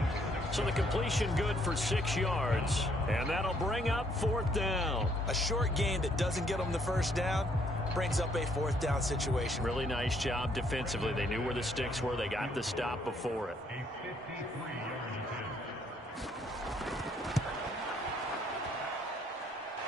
So the completion good for 6 yards. And that'll bring up 4th down. A short gain that doesn't get them the first down brings up a 4th down situation. Really nice job defensively. They knew where the sticks were. They got the stop before it.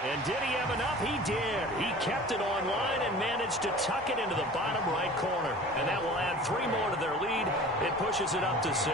And did he have enough? He did. He kept it online and managed to tuck it into the bottom right corner. And that will add 3 more to their lead. It pushes it up to 6.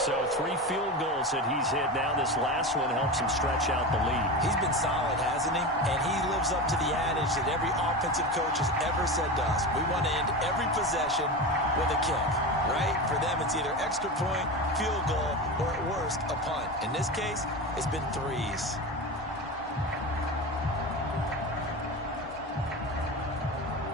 So 3 field goals that he's hit now. This last one helps him stretch out the lead. He's been solid, hasn't he? And he lives up to the adage that every offensive coach has ever said to us. We want to end every possession with a kick, right? For them, it's either extra point, field goal, or at worst, a punt. In this case, it's been 3s.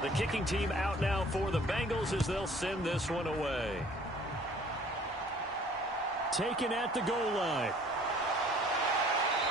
The kicking team out now for the Bengals as they'll send this one away. Taken at the goal line.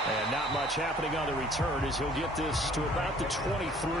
And not much happening on the return as he'll get this to about the 23.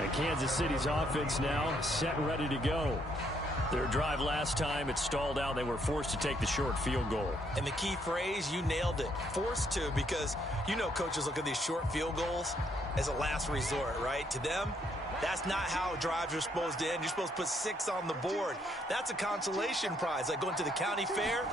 And Kansas City's offense now set and ready to go. Their drive last time, it stalled out. They were forced to take the short field goal. And the key phrase, you nailed it. Forced to, because you know coaches look at these short field goals as a last resort, right? To them, That's not how drives are supposed to end. You're supposed to put 6 on the board. That's a consolation prize. Like going to the county fair,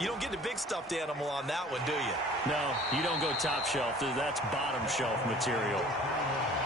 you don't get the big stuffed animal on that one, do you? No, you don't go top shelf. That's bottom shelf material.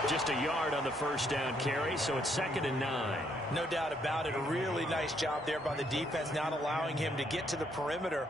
Just a yard on the first down carry, so it's 2nd and 9. No doubt about it. A really nice job there by the defense, not allowing him to get to the perimeter.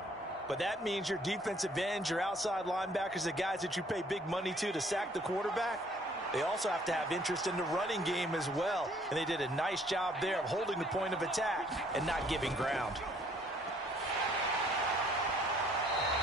But that means your defensive ends, your outside linebackers, the guys that you pay big money to sack the quarterback, they also have to have interest in the running game as well. And they did a nice job there of holding the point of attack and not giving ground.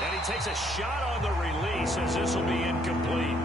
And he takes a shot on the release as this will be incomplete.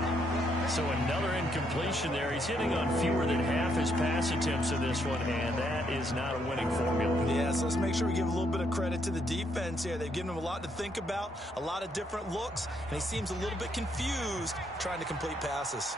So another incompletion there. He's hitting on fewer than half his pass attempts in this one, and that is not a winning formula. Yeah, so let's make sure we give a little bit of credit to the defense here. They've given him a lot to think about, a lot of different looks, and he seems a little bit confused trying to complete passes.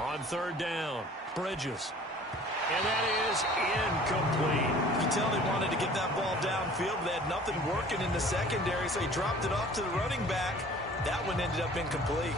On 3rd down, Bridges. And that is incomplete. You can tell they wanted to get that ball downfield. They had nothing working in the secondary, so he dropped it off to the running back. That one ended up incomplete.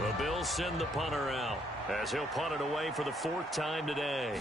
The Bills send the punter out as he'll punt it away for the 4th time today.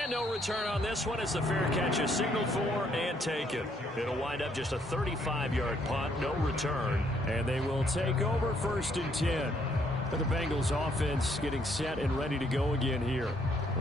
And no return on this one as the fair catch is signaled for and taken. It'll wind up just a 35-yard punt, no return. And they will take over 1st and 10. But the Bengals offense getting set and ready to go again here.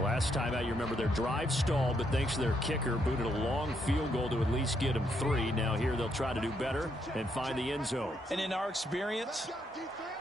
Last time out, you remember their drive stalled, but thanks to their kicker, booted a long field goal to at least get them 3. Now here they'll try to do better and find the end zone. And in our experience,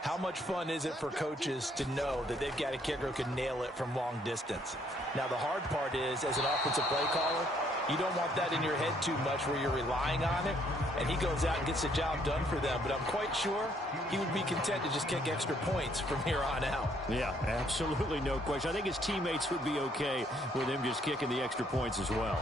how much fun is it for coaches to know that they've got a kicker who can nail it from long distance? Now, the hard part is, as an offensive play caller, you don't want that in your head too much where you're relying on it, and he goes out and gets the job done for them. But I'm quite sure he would be content to just kick extra points from here on out. Yeah, absolutely no question. I think his teammates would be okay with him just kicking the extra points as well.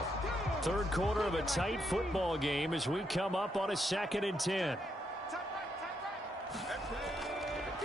3rd quarter of a tight football game as we come up on a 2nd and 10.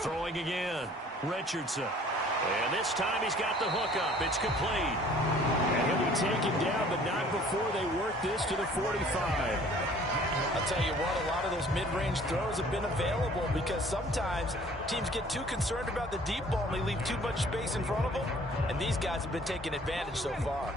Throwing again, Richardson. And this time he's got the hook up. It's complete. And he'll be taken down, but not before they work this to the 45. I'll tell you what, a lot of those mid-range throws have been available because sometimes teams get too concerned about the deep ball and they leave too much space in front of them. And these guys have been taking advantage so far.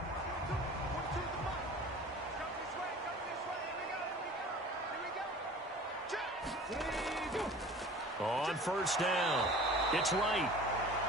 On 1st down, it's Wright.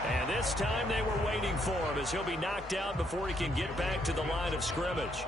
And this time they were waiting for him as he'll be knocked out before he can get back to the line of scrimmage.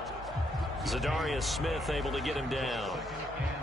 Zadarius Smith able to get him down.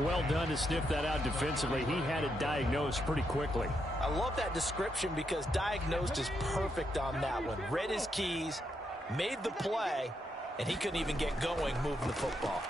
Well done to sniff that out defensively. He had it diagnosed pretty quickly. I love that description because diagnosed is perfect on that one. Read his keys, made the play, and he couldn't even get going moving the football.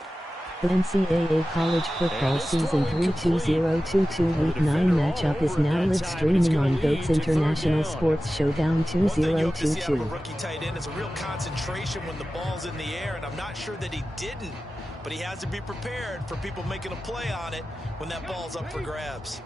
The Ncaa College Football Season 3-2022 Week 9 matchup is now live streaming on Goats International Sports Showdown 2022. Rookie tight end is a real concentration when the ball's in the air, and I'm not sure that he didn't, but he has to be prepared for people making a play on it when that ball's up for grabs.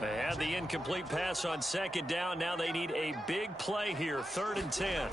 They had the incomplete pass on 2nd down. Now they need a big play here, 3rd and 10.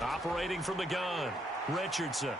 Operating from the gun, Richardson.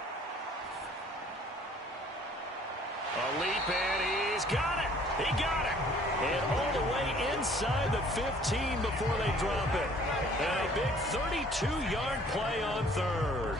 A leap, and he's got it. He got it. And all the way inside the 15 before they drop it. And a big 32-yard play on 3rd.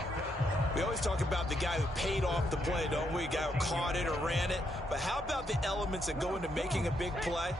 We always talk about the guy who paid off the play, don't we? A guy who caught it or ran it. But how about the elements that go into making a big play?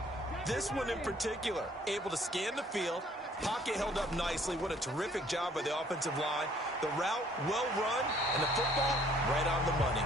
This one in particular, able to scan the field. Pocket held up nicely. What a terrific job by the offensive line. The route, well run, and the football right on the money.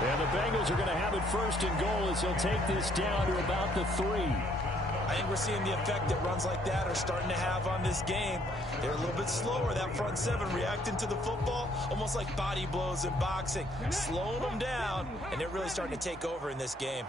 And the Bengals are going to have it 1st and goal as he'll take this down to about the 3. I think we're seeing the effect that runs like that are starting to have on this game. They're a little bit slower, that front 7 reacting to the football, almost like body blows in boxing, slowing them down, and they're really starting to take over in this game.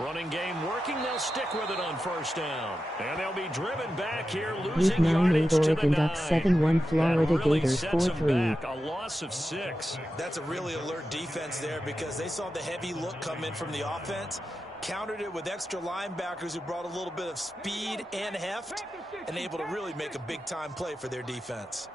Running game working. They'll stick with it on 1st down. And they'll be driven back here, Week losing 9 yardage lead to the Oregon 9. Ducks 7-1 Florida That really Gators sets them 4-3. back. A loss of 6. That's a really alert defense there because they saw the heavy look come in from the offense. countered it with extra linebackers who brought a little bit of speed and heft and able to really make a big-time play for their defense.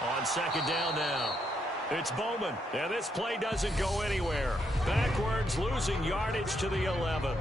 On second down now, it's Bowman, and this play doesn't go anywhere. Backwards, losing yardage to the 11.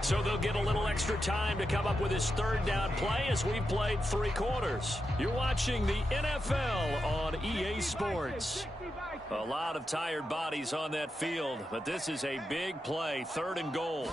So they'll get a little extra time to come up with his third down play as we've played 3 quarters. You're watching the NFL on EA Sports. A lot of tired bodies on that field, but this is a big play, 3rd and goal.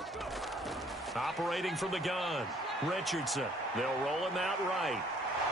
Operating from the gun, Richardson. They'll roll him out right.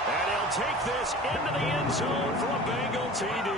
And he'll take this into the end zone for a Bengal TD.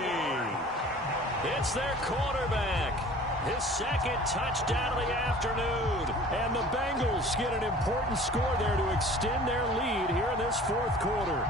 It's their quarterback. His 2nd touchdown of the afternoon. And the Bengals get an important score there to extend their lead here in this 4th quarter.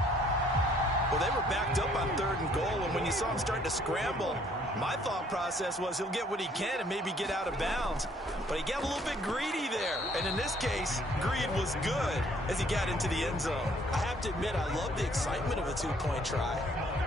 Well, they were backed up on 3rd and goal, and when you saw him starting to scramble, my thought process was he'll get what he can and maybe get out of bounds. But he got a little bit greedy there. And in this case, greed was good as he got into the end zone. I have to admit, I love the excitement of a 2-point try.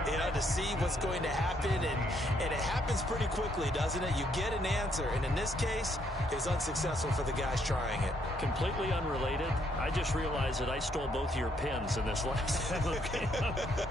You know, to see what's going to happen, and it happens pretty quickly, doesn't it? You get an answer, and in this case, it was unsuccessful for the guys trying it. Completely unrelated. I just realized that I stole both of your pins in this last game.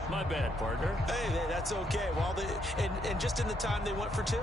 My bad, partner. Hey, that's okay. Well, and just in the time they went for 2.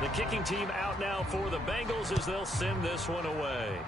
The kicking team out now for the Bengals as they'll send this one away.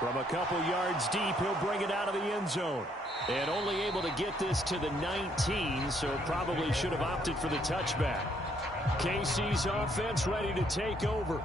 From a couple yards deep, he'll bring it out of the end zone. And only able to get this to the 19, so probably should have opted for the touchback. KC's offense ready to take over.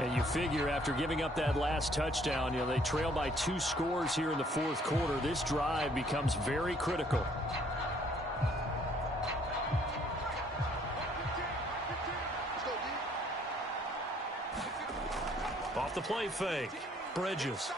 And you figure after giving up that last touchdown, you know, they trail by 2 scores here in the 4th quarter. This drive becomes very critical. Off the play fake, Bridges.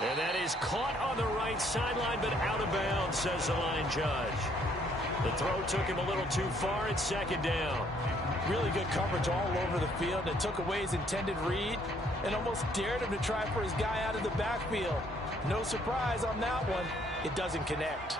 And that is caught on the right sideline, but out of bounds, says the line judge. The throw took him a little too far. It's 2nd down. Really good coverage all over the field. It took away his intended read and almost dared him to try for his guy out of the backfield. No surprise on that one. It doesn't connect.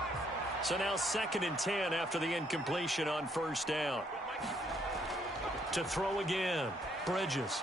So now 2nd and 10 after the incompletion on 1st down. To throw again, Bridges.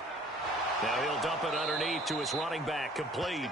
Now he'll dump it underneath to his running back, complete.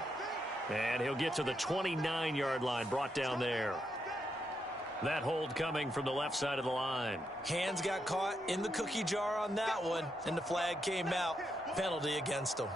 And he'll get to the 29-yard line, brought down there. That hold coming from the left side of the line. Hands got caught in the cookie jar on that one, and the flag came out. Penalty against him.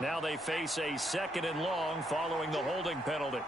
Now they face a 2nd and long following the holding penalty.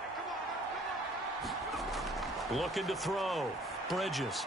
Looking to throw. Bridges.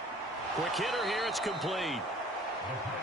Quick hitter here. It's complete.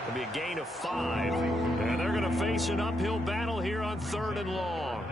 It'll be a gain of 5. And they're going to face an uphill battle here on 3rd and long.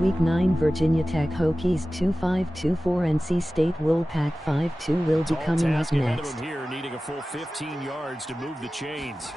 Week 9 Virginia Tech Hokies 2-5-2-4 NC State Wolfpack 5-2 will be coming up next. Here, needing a full 15 yards to move the chains.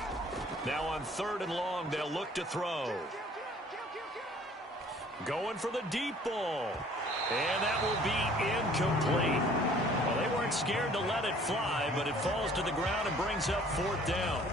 Now on 3rd and long, they'll look to throw. Going for the deep ball. And that will be incomplete. Well, they weren't scared to let it fly, but it falls to the ground and brings up 4th down.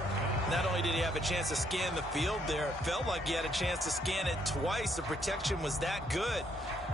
Not only did he have a chance to scan the field there, it felt like he had a chance to scan it twice. The protection was that good.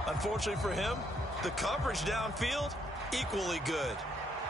Unfortunately for him, the coverage downfield, equally good.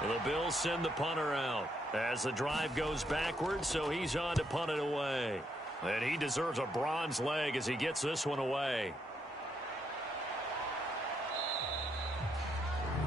And the Bills send the punter out as the drive goes backwards, so he's on to punt it away. And he deserves a bronze leg as he gets this one away.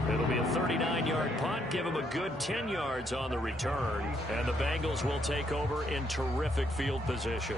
It'll be a 39-yard punt, give him a good 10 yards on the return, and the Bengals will take over in terrific field position.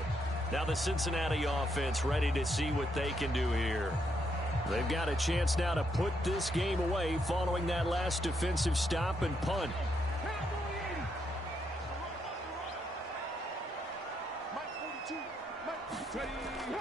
Now the Cincinnati offense ready to see what they can do here. They've got a chance now to put this game away following that last defensive stop and punt.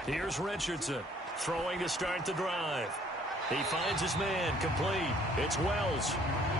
Here's Richardson throwing to start the drive. He finds his man, complete. It's Wells.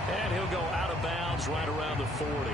And he'll go out of bounds right around the 40.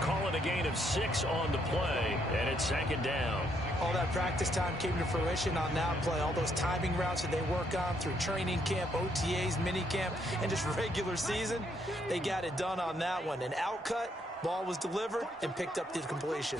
Call it a gain of 6 on the play, and it's second down. All that practice time came to fruition on that play. All those timing routes that they work on through training camp, OTAs, minicamp, and just regular season, they got it done on that one. An outcut, ball was delivered, and picked up the completion.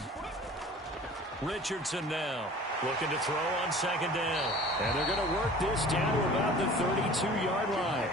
Richardson now looking to throw on second down. And they're going to work this down to about the 32-yard line.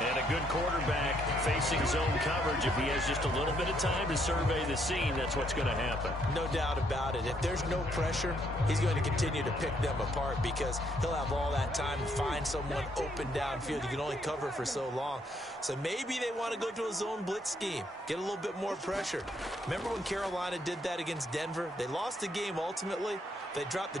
And a good quarterback facing zone coverage. If he has just a little bit of time to survey the scene, that's what's going to happen. No doubt about it. If there's no pressure, he's going to continue to pick them apart because he'll have all that time to find someone open downfield. You can only cover for so long. So maybe they want to go to a zone blitz scheme, get a little bit more pressure. Remember when Carolina did that against Denver? They lost the game ultimately. They dropped the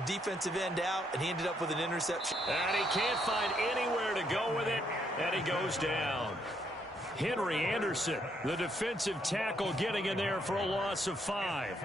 defensive end out, and he ended up with an interception. And he can't find anywhere to go with it, and he goes down. Henry Anderson, the defensive tackle, getting in there for a loss of 5.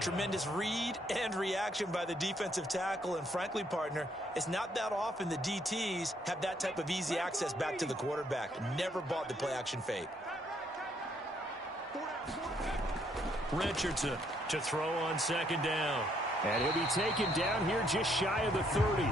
Tremendous read and reaction by the defensive tackle, and frankly, partner, it's not that often the DTs have that type of easy access back to the quarterback. Never bought the play-action fake. Richardson to throw on second down. And he'll be taken down here just shy of the 30.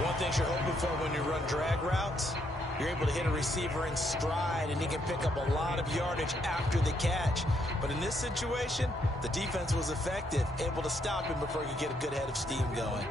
One thing you're hoping for when you run drag routes, you're able to hit a receiver in stride, and he can pick up a lot of yardage after the catch. But in this situation, the defense was effective, able to stop him before he could get a good head of steam going.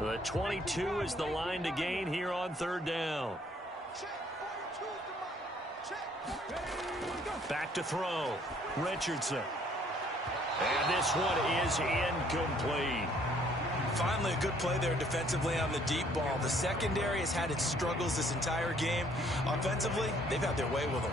The 22 is the line to gain here on third down. Back to throw. Richardson. And this one is incomplete. Finally, a good play there defensively on the deep ball. The secondary has had its struggles this entire game. Offensively, they've had their way with them.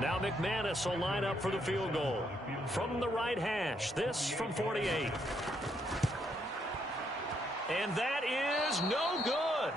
Now McManus will line up for the field goal. From the right hash, this from 48. And that is no good.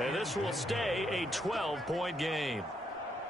And this will stay a 12-point game.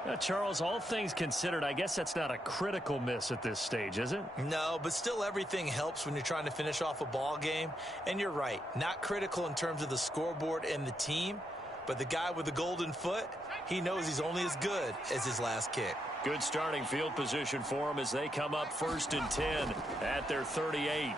Now, Charles, all things considered, I guess that's not a critical miss at this stage, is it? No, but still everything helps when you're trying to finish off a ball game. And you're right, not critical in terms of the scoreboard and the team, but the guy with the golden foot, he knows he's only as good as his last kick. Good starting field position for him as they come up 1st and 10 at their 38.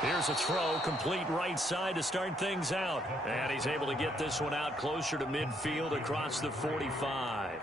Here's a throw, complete right side to start things out. And he's able to get this one out closer to midfield across the 45.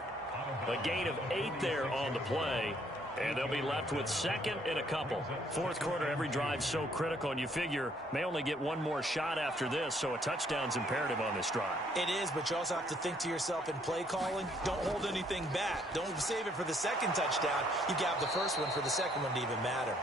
A gain of 8 there on the play. And they'll be left with second and a couple. Fourth quarter, every drive's so critical, and you figure may only get one more shot after this, so a touchdown's imperative on this drive. It is, but you also have to think to yourself in play calling, don't hold anything back. Don't save it for the second touchdown. You grab the first one for the second one to even matter.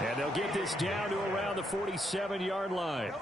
And they'll get this down to around the 47-yard line.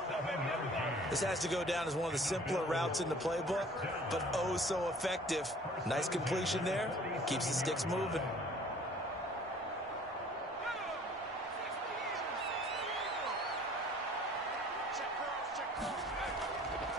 This has to go down as one of the simpler routes in the playbook, but oh so effective. Nice completion there. Keeps the sticks moving.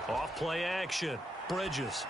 Off play action. Bridges.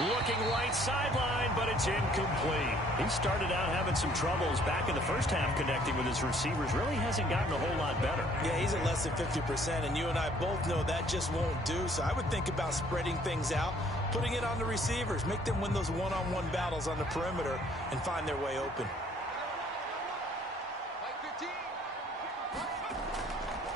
Looking right sideline, but it's incomplete. He started out having some troubles back in the first half connecting with his receivers. Really hasn't gotten a whole lot better. Yeah, he's at less than 50%, and you and I both know that just won't do. So I would think about spreading things out, putting it on the receivers, make them win those one-on-one battles on the perimeter and find their way open.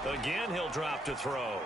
Again, he'll drop to throw.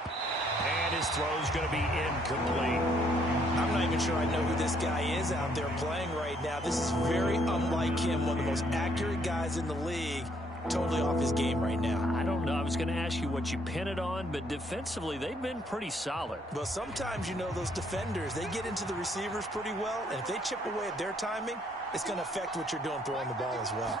And his throw's going to be incomplete. I'm not even sure I know who this guy is out there playing right now. This is very unlike him, one of the most accurate guys in the league. Totally off his game right now. I don't know. I was going to ask you what you pin it on, but defensively, they've been pretty solid. Well, sometimes, you know, those defenders, they get into the receivers pretty well, and if they chip away at their timing, it's going to affect what you're doing throwing the ball as well.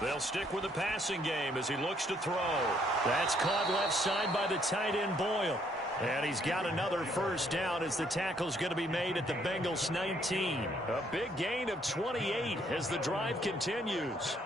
They'll stick with the passing game as he looks to throw. That's caught left side by the tight end Boyle. And he's got another first down as the tackle's going to be made at the Bengals 19. A big gain of 28 as the drive continues.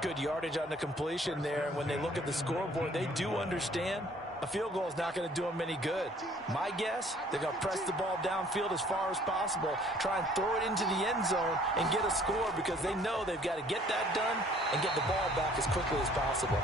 Good yardage on the completion there. And when they look at the scoreboard, they do understand A field goal is not going to do them any good. My guess, they're going to press the ball downfield as far as possible, try and throw it into the end zone and get a score because they know they've got to get that done and get the ball back as quickly as possible.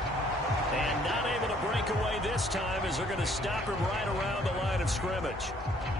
And not able to break away this time as they're going to stop him right around the line of scrimmage.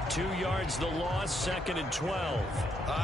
2 yards the loss, 2nd and 12.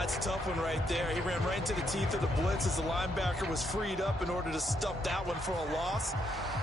It's a tough one right there. He ran right into the teeth of the blitz as the linebacker was freed up in order to stuff that one for a loss.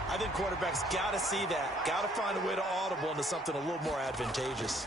I think quarterbacks got to see that. Got to find a way to audible into something a little more advantageous.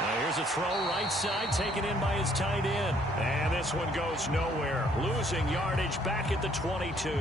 Now here's a throw right side taken in by his tight end. And this one goes nowhere. Losing yardage back at the 22.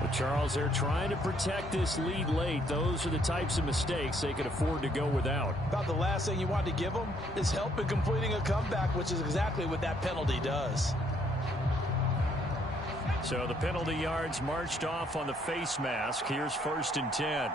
But Charles, they're trying to protect this lead late. Those are the types of mistakes they can afford to go without. About the last thing you want to give them is help in completing a comeback, which is exactly what that penalty does. So the penalty yards marched off on the face mask. Here's 1st and 10.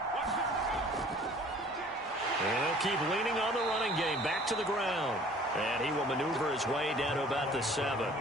And they'll keep leaning on the running game. Back to the ground. And he will maneuver his way down to about the 7.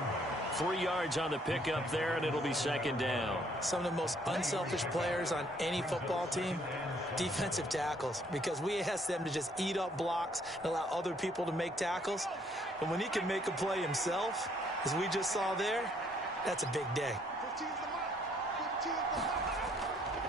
3 yards on the pickup there, and it'll be 2nd down. Some of the most unselfish players on any football team, defensive tackles, because we ask them to just eat up blocks and allow other people to make tackles. But when he can make a play himself, as we just saw there, that's a big day.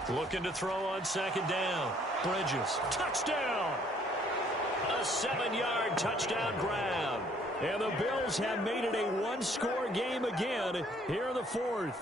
Looking to throw on 2nd down. Bridges. Touchdown! A 7-yard touchdown grab. And the Bills have made it a one-score game again here in the 4th.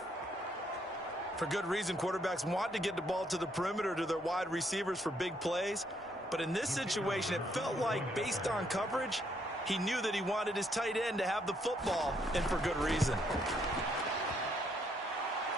For good reason, quarterbacks want to get the ball to the perimeter to their wide receivers for big plays. But in this situation, it felt like, based on coverage, he knew that he wanted his tight end to have the football, and for good reason.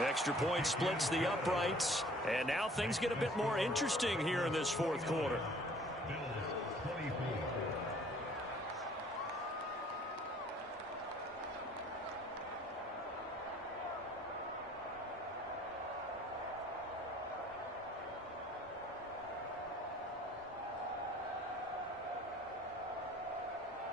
Extra point splits the uprights. And now things get a bit more interesting here in this 4th quarter.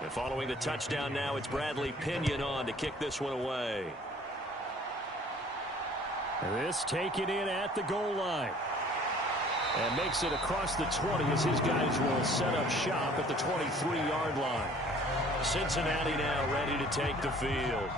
And following the touchdown now, it's Bradley Pinion on to kick this one away. This taken in at the goal line. And makes it across the 20 as his guys will set up shop at the 23-yard line. Cincinnati now ready to take the field.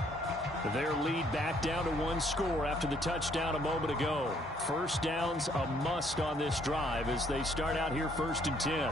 Their lead back down to 1 score after the touchdown a moment ago. First down's a must on this drive as they start out here 1st and 10.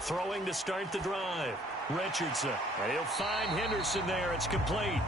Throwing to start the drive. Richardson. And he'll find Henderson there. It's complete.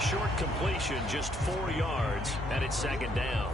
Short completion, just 4 yards, and it's 2nd down.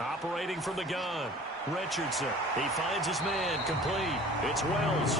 Operating from the gun. Richardson. He finds his man. Complete. It's Wells.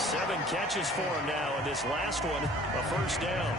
7 catches for him now, and this last one, a 1st down.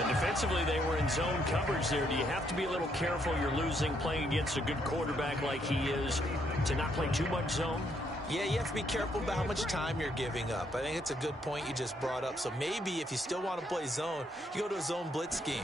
And defensively, they were in zone coverage there. Do you have to be a little careful? You're losing playing against a good quarterback like he is to not play too much zone? Yeah, you have to be careful about how much time you're giving up. I think it's a good point you just brought up. So maybe if you still want to play zone, you go to a zone blitz scheme.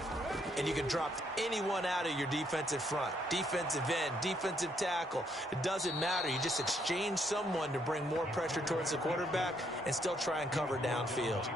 And you can drop anyone out of your defensive front. Defensive end, defensive tackle. It doesn't matter. You just exchange someone to bring more pressure towards the quarterback and still try and cover downfield.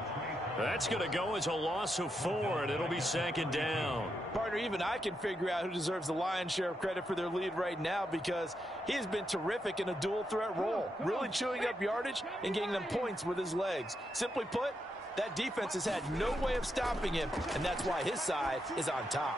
That's going to go as a loss of 4, and it'll be 2nd down. Partner, even I can figure out who deserves the lion's share of credit for their lead right now because he has been terrific in a dual threat role, really chewing up yardage and getting them points with his legs. Simply put, that defense has had no way of stopping him, and that's why his side is on top.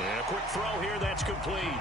And a quick throw here, that's complete.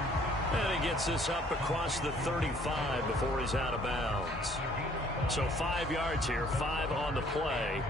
And he gets this up across the 35 before he's out of bounds. So 5 yards here, 5 on the play.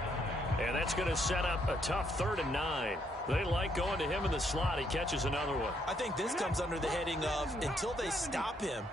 And that's going to set up a tough 3rd and 9. They like going to him in the slot. He catches another one. I think this comes under the heading of until they stop him,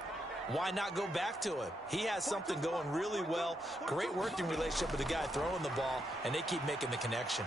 why not go back to him? He has something going really well. Great working relationship with the guy throwing the ball, and they keep making the connection.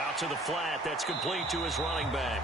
Out to the flat. That's complete to his running back.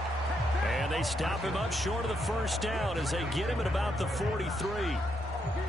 And they stop him up short of the first down as they get him at about the 43.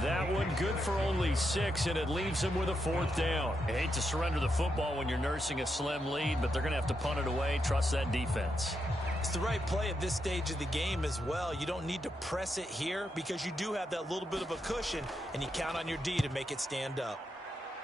That one good for only 6, and it leaves him with a 4th down. I hate to surrender the football when you're nursing a slim lead, but they're going to have to punt it away. Trust that defense. It's the right play at this stage of the game as well. You don't need to press it here because you do have that little bit of a cushion, and you count on your D to make it stand up.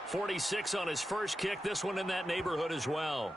46 on his first kick. This one in that neighborhood as well.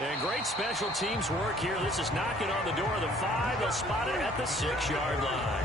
And great special teams work here. This is knocking on the door of the 5. They'll spot it at the 6-yard line.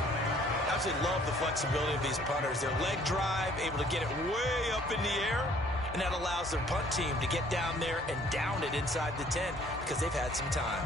I absolutely love the flexibility of these punters. Their leg drive, able to get it way up in the air, and that allows their punt team to get down there and down it inside the 10 because they've had some time.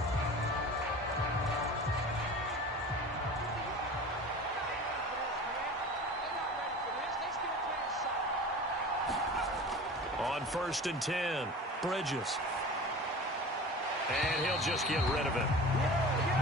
On 1st and 10, Bridges. And he'll just get rid of it.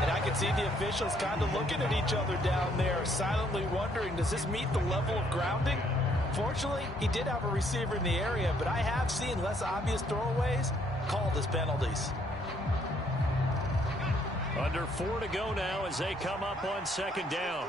And I can see the officials kind of looking at each other down there, silently wondering, does this meet the level of grounding? Fortunately, he did have a receiver in the area, but I have seen less obvious throwaways called as penalties. Under 4 to go now as they come up on 2nd down.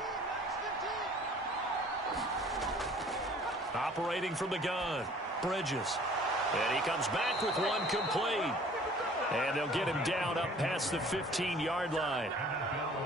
Operating from the gun, Bridges. And he comes back with one complete. And they'll get him down up past the 15-yard line.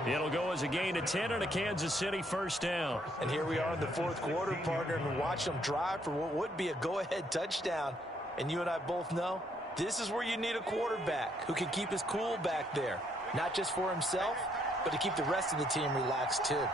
It'll go as a gain of 10 and a Kansas City 1st down. And here we are in the 4th quarter, partner, and watch them drive for what would be a go-ahead touchdown. And you and I both know this is where you need a quarterback who can keep his cool back there. Not just for himself, but to keep the rest of the team relaxed too.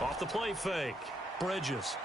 Off the play fake, Bridges.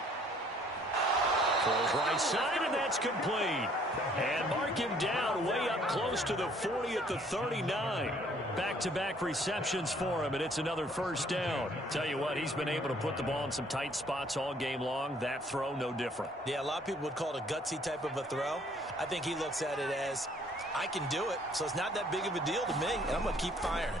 Throws right side, and that's complete. And mark him down way up close to the 40 at the 39. Back-to-back receptions for him, and it's another 1st down. Tell you what, he's been able to put the ball in some tight spots all game long. That throw, no different. Yeah, a lot of people would call it a gutsy type of a throw. I think he looks at it as, I can do it, so it's not that big of a deal to me, and I'm going to keep firing.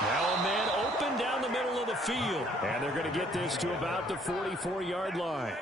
Now a man open down the middle of the field. And they're going to get this to about the 44-yard line.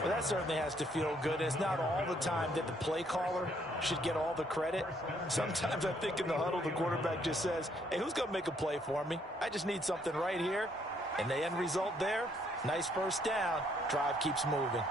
Well, that certainly has to feel good. It's not all the time that the play caller should get all the credit. Sometimes I think in the huddle, the quarterback just says, hey, who's going to make a play for me? I just need something right here. And the end result there, nice 1st down. Drive keeps moving.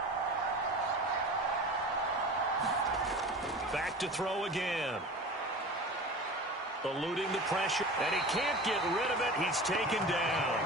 Back to throw again. Eluding the pressure, and he can't get rid of it. He's taken down.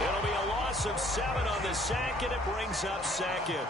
It'll be a loss of 7 on the sack, and it brings up 2nd.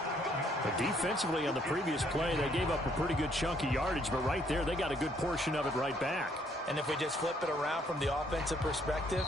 But defensively on the previous play, they gave up a pretty good chunk of yardage, but right there, they got a good portion of it right back. And if we just flip it around from the offensive perspective,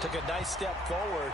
took a nice step forward,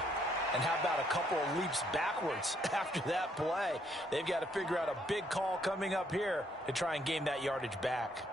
and how about a couple of leaps backwards after that play? They've got to figure out a big call coming up here to try and gain that yardage back.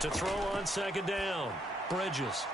To throw on 2nd down, Bridges.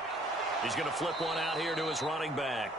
He's going to flip one out here to his running back.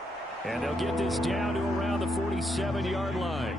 And they'll get this down to around the 47-yard line.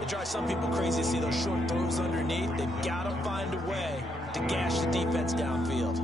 It drives some people crazy to see those short throws underneath. They've got to find a way to gash the defense downfield.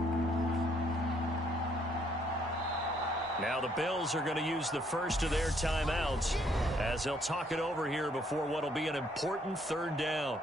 Now the Bills are going to use the first of their timeouts as they'll talk it over here before what will be an important 3rd down.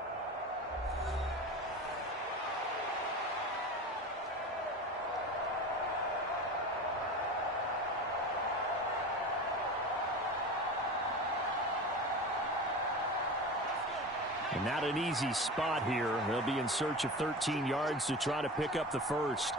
And not an easy spot here. They'll be in search of 13 yards to try to pick up the 1st.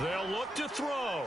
They'll look to throw.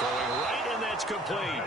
Throwing right, and that's complete.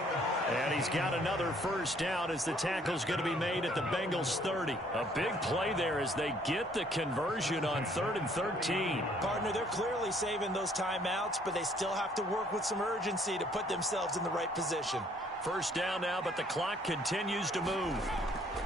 And he's got another first down as the tackle's going to be made at the Bengals 30. A big play there as they get the conversion on 3rd and 13. Partner, they're clearly saving those timeouts, but they still have to work with some urgency to put themselves in the right position. First down now, but the clock continues to move.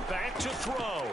Back to throw.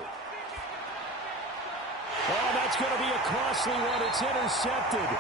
Oh, that's going to be a costly one. It's intercepted.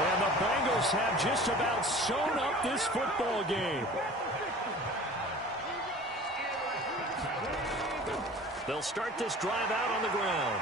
And the Bengals have just about sewn up this football game. They'll start this drive out on the ground.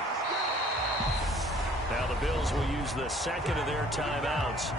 Now the Bills will use the second of their timeouts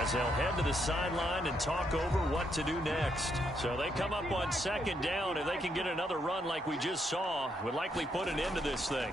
as they'll head to the sideline and talk over what to do next. So they come up on second down. If they can get another run like we just saw, would likely put an end to this thing.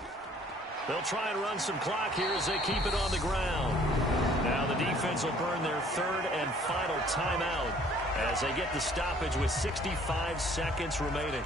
They'll try and run some clock here as they keep it on the ground. Now the defense will burn their third and final timeout as they get the stoppage with 65 seconds remaining.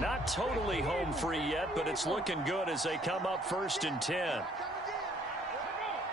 Not totally home free yet, but it's looking good as they come up 1st and 10.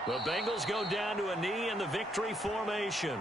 The Bengals go down to a knee in the victory formation.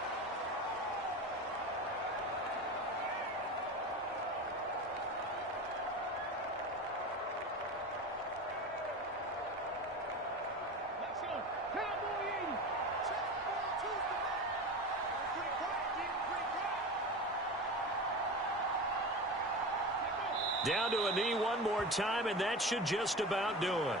Down to a knee one more time, and that should just about do it.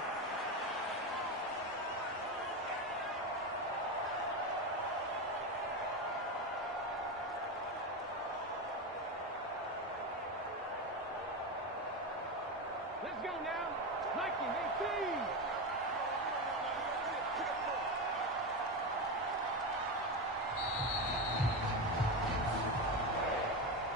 Let's go now. 1918.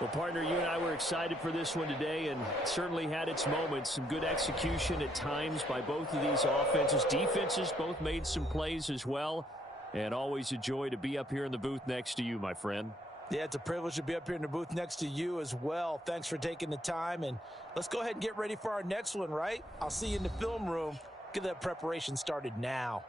Well, partner, you and I were excited for this one today, and certainly had its moments. Some good execution at times by both of these offenses. Defenses both made some plays as well, and always a joy to be up here in the booth next to you, my friend. Yeah, it's a privilege to be up here in the booth next to you as well. Thanks for taking the time, and let's go ahead and get ready for our next one, right? I'll see you in the film room. Get that preparation started now.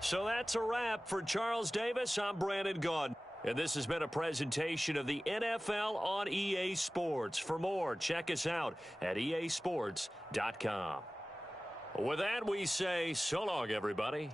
So that's a wrap for Charles Davis. I'm Brandon Gaudin. And this has been a presentation of the NFL on EA Sports. For more, check us out at easports.com. With that, we say so long, everybody.